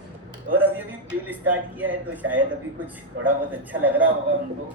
और अभी फ्यूल स्टार्ट किया है, तो शायद अभी कुछ थोड़ा बहुत अच्छा लग रहा होगा उनको,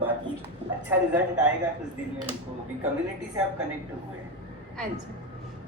बाकी अच्छा रिजल्ट आएगा कुछ दिन में उनको। अभी कम्युनिटी से आप कनेक्ट हुए हैं। अच्छा,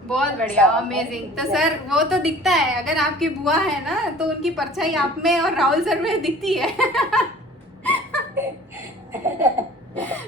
बहुत बढ़िया, अमेजिंग। तो सर वो तो दिखता है, अगर आपकी बुआ है ना तो उनकी परछाई आप में और राहुल सर में दिखती है।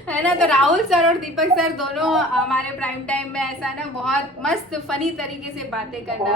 है ना। तो राहुल सर और दीपक सर दोनों हमारे प्राइम टाइम में ऐसा ना बहुत मस्त फनी तरीके से बातें करना।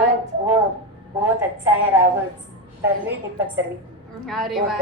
बहुत अच्छा है राहुल सर भी, दीपक सर भी। अरे वाह,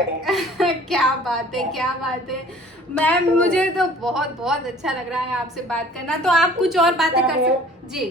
क्या बात है, क्या बात है मैम, मुझे तो बहुत बहुत अच्छा लग रहा है आपसे बात करना। तो आप कुछ और बातें कर सकते जी।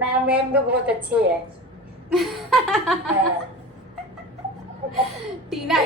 मैम भी बहुत अच्छी है।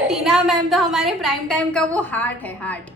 टीना मैम तो हमारे प्राइम टाइम का वो हार्ट है, हार्ट।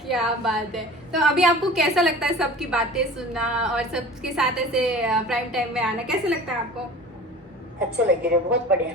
क्या बात है। तो अभी आपको कैसा लगता है सबकी बातें सुनना और सबके साथ ऐसे प्राइम टाइम में आना, कैसे लगता है आपको? अच्छे लगे रहे, बहुत बढ़िया।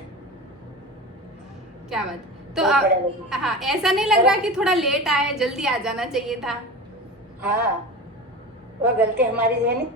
क्या बात। तो हाँ, ऐसा नहीं लग रहा कि थोड़ा लेट आए, जल्दी आ जाना चाहिए था? हाँ, वो गलती हमारी है नहीं।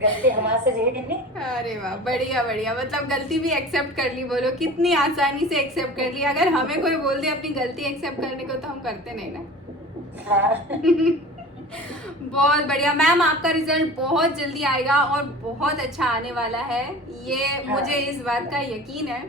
गलती हमारे से है नहीं। अरे वाह, बढ़िया बढ़िया। मतलब गलती भी एक्सेप्ट कर ली, बोलो कितनी आसानी से एक्सेप्ट कर ली। अगर हमें कोई बोल दे अपनी गलती एक्सेप्ट करने को तो हम करते नहीं ना। हाँ। बहुत बढ़िया मैम, आपका रिजल्ट बहुत जल्दी आएगा और बहुत अच्छा आने वाला है, ये मुझे इस बात का यकीन है।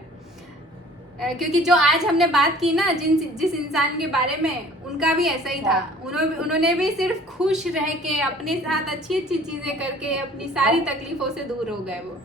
क्योंकि जो आज हमने बात की ना, जिस इंसान के बारे में, उनका भी ऐसा ही था। उन्होंने भी सिर्फ खुश रह के अपने साथ अच्छी अच्छी चीजें करके अपनी सारी तकलीफों से दूर हो गए। वो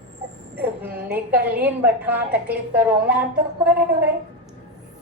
लीन बैठा तकलीफ करो वहाँ तो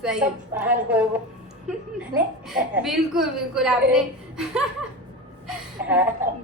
सही हाल हो वो। बिल्कुल बिल्कुल, आपने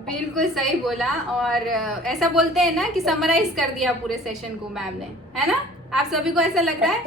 बिल्कुल सही बोला। और ऐसा बोलते हैं ना कि समराइज कर दिया पूरे सेशन को मैम ने, है ना। आप सभी को ऐसा लग रहा है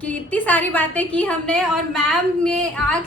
कि इतनी सारी बातें की हमने और मैम ने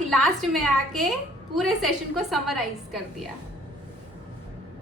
लास्ट में आके पूरे सेशन को समराइज कर दिया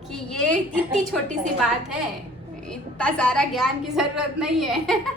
कि ये इतनी छोटी सी बात है, इतना सारा ज्ञान की जरूरत नहीं है।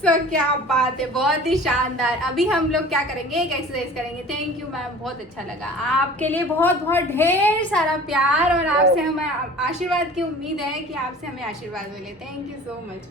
क्या बात है, बहुत ही शानदार। अभी हम लोग क्या करेंगे, एक एक्सरसाइज करेंगे। थैंक यू मैम, बहुत अच्छा लगा। आपके लिए बहुत बहुत ढेर सारा प्यार और आपसे हमें आशीर्वाद की उम्मीद है कि आपसे हमें आशीर्वाद मिले। Thank you so much.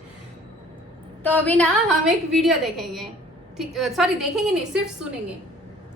तो अभी ना हम एक वीडियो देखेंगे, ठीक, सॉरी देखेंगे नहीं, सिर्फ सुनेंगे,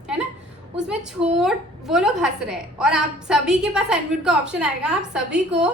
है ना। उसमें वो लोग हंस रहे हैं और आप सभी के पास अनम्यूट का ऑप्शन आएगा। आप सभी को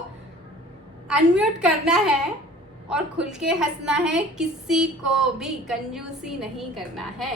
अनम्यूट करना है और खुल के हंसना है, किसी को भी कंजूसी नहीं करना है।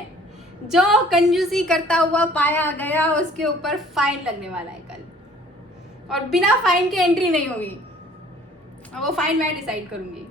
जो कंजूसी करता हुआ पाया गया उसके ऊपर फाइन लगने वाला है कल, और बिना फाइन के एंट्री नहीं होगी। वो फाइन मैं डिसाइड करूंगी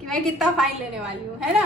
कि मैं कितना फाइन लेने वाली हूँ, है ना।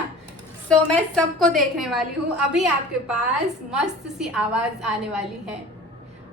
सो मैं सबको देखने वाली हूँ। अभी आपके पास मस्त सी आवाज़ आने वाली है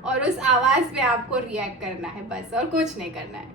और उस आवाज़ पे आपको रिएक्ट करना है बस, और कुछ नहीं करना है।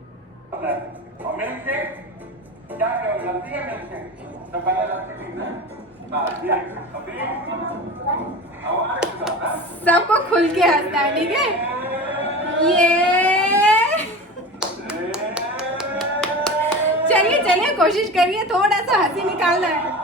सबको खुल के हंसना है, ठीक है? ये चलिए चलिए, कोशिश करिए, थोड़ा सा हंसी निकालना है।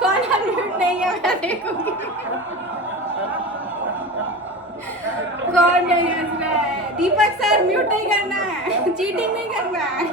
कौन अनम्यूट नहीं है, मैं देखूंगी कौन नहीं हंस रहा है। दीपक सर, म्यूट नहीं करना है, चीटिंग नहीं करना है।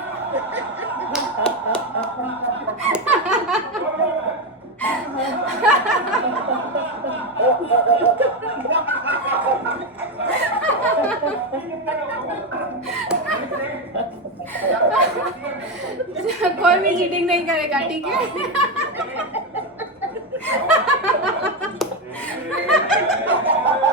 कोई भी चीटिंग नहीं करेगा, ठीक है?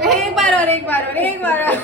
एक बार और, एक बार और, एक बार और।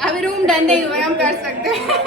अभी रूम डन नहीं हुआ है, हम कर सकते हैं।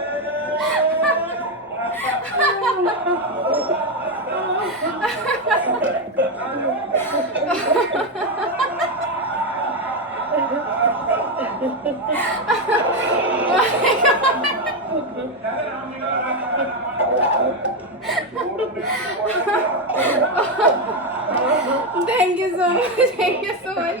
Thank you so much, thank you so much.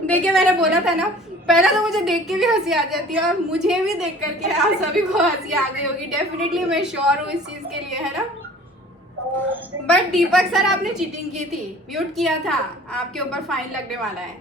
देखिए, मैंने बोला था ना, पहले तो मुझे देख के भी हंसी आ जाती है और मुझे भी देख करके आप सभी को हंसी आ गई होगी। डेफिनेटली मैं श्योर हूँ इस चीज़ के लिए, है ना? बट दीपक सर, आपने चीटिंग की थी, म्यूट किया था, आपके ऊपर फाइन लगने वाला है।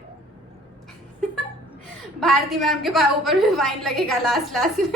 भारती मैम के ऊपर भी फाइन लगेगा लास्ट में।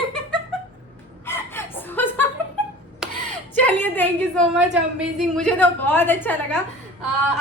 चलिए, thank you so much, amazing, मुझे तो बहुत अच्छा लगा।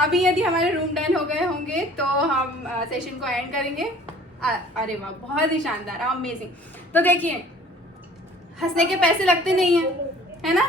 अभी यदि हमारे रूम डन हो गए होंगे तो हम सेशन को एंड करेंगे। अरे वाह, बहुत ही शानदार, अमेजिंग। तो देखिए, हंसने के पैसे लगते नहीं हैं, है ना?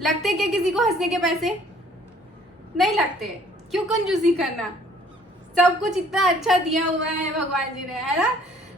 लगते क्या किसी को हंसने के पैसे? नहीं लगते। क्यों कंजूसी करना? सब कुछ इतना अच्छा दिया हुआ है भगवान जी ने, है ना?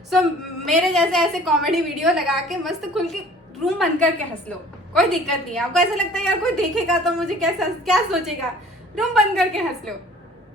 सो मेरे जैसे ऐसे कॉमेडी वीडियो लगा के मस्त खुल के रूम बंद करके हंस लो, कोई दिक्कत नहीं है। आपको ऐसा लगता है यार कोई देखेगा तो मुझे कैसा क्या सोचेगा, रूम बंद करके हंस लो।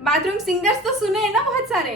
बाथरूम सिंगर्स तो सुने हैं ना बहुत सारे।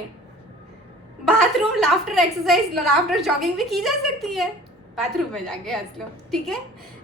Bathroom laughter exercise, laughter jogging भी की जा सकती है, बाथरूम में जाके हंस लो, ठीक है?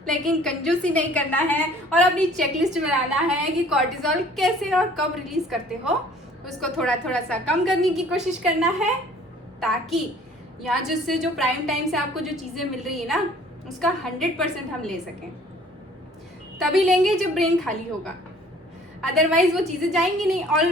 लेकिन कंजूसी नहीं करना है और अपनी चेकलिस्ट बनाना है कि कॉर्टिसोल कैसे और कब रिलीज करते हो, उसको थोड़ा थोड़ा सा कम करने की कोशिश करना है, ताकि यहाँ जिससे जो प्राइम टाइम से आपको जो चीज़ें मिल रही है ना, उसका 100% हम ले सकें। तभी लेंगे जब ब्रेन खाली होगा, अदरवाइज वो चीज़ें जाएंगी नहीं। और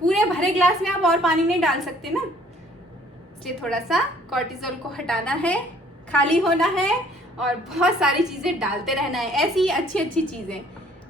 पूरे भरे ग्लास में आप और पानी नहीं डाल सकते ना, इसलिए थोड़ा सा कॉर्टिसोल को हटाना है, खाली होना है और बहुत सारी चीज़ें डालते रहना है, ऐसी अच्छी अच्छी चीज़ें।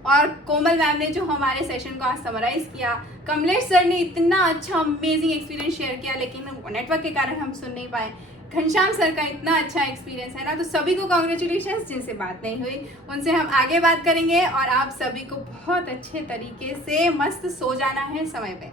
और कोमल मैम ने जो हमारे सेशन को आज समराइज़ किया, कमलेश सर ने इतना अच्छा अमेजिंग एक्सपीरियंस शेयर किया, लेकिन नेटवर्क के कारण हम सुन नहीं पाए। घनश्याम सर का इतना अच्छा एक्सपीरियंस है ना, तो सभी को कॉन्ग्रेचुलेशंस। जिनसे बात नहीं हुई उनसे हम आगे बात करेंगे। और आप सभी को बहुत अच्छे तरीके से मस्त सो जाना है समय पे,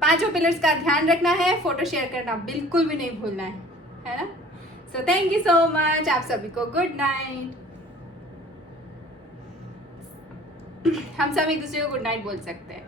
5 पिलर्स का ध्यान रखना है, फोटो शेयर करना बिल्कुल भी नहीं भूलना है ना? सो थैंक यू सो मच, आप सभी को गुड नाइट। हम सब एक दूसरे को गुड नाइट बोल सकते हैं।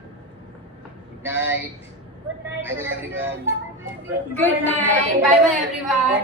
Good night, Good night. Bye bye everyone. Good night, bye bye everyone.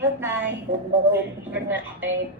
Good night. Good night.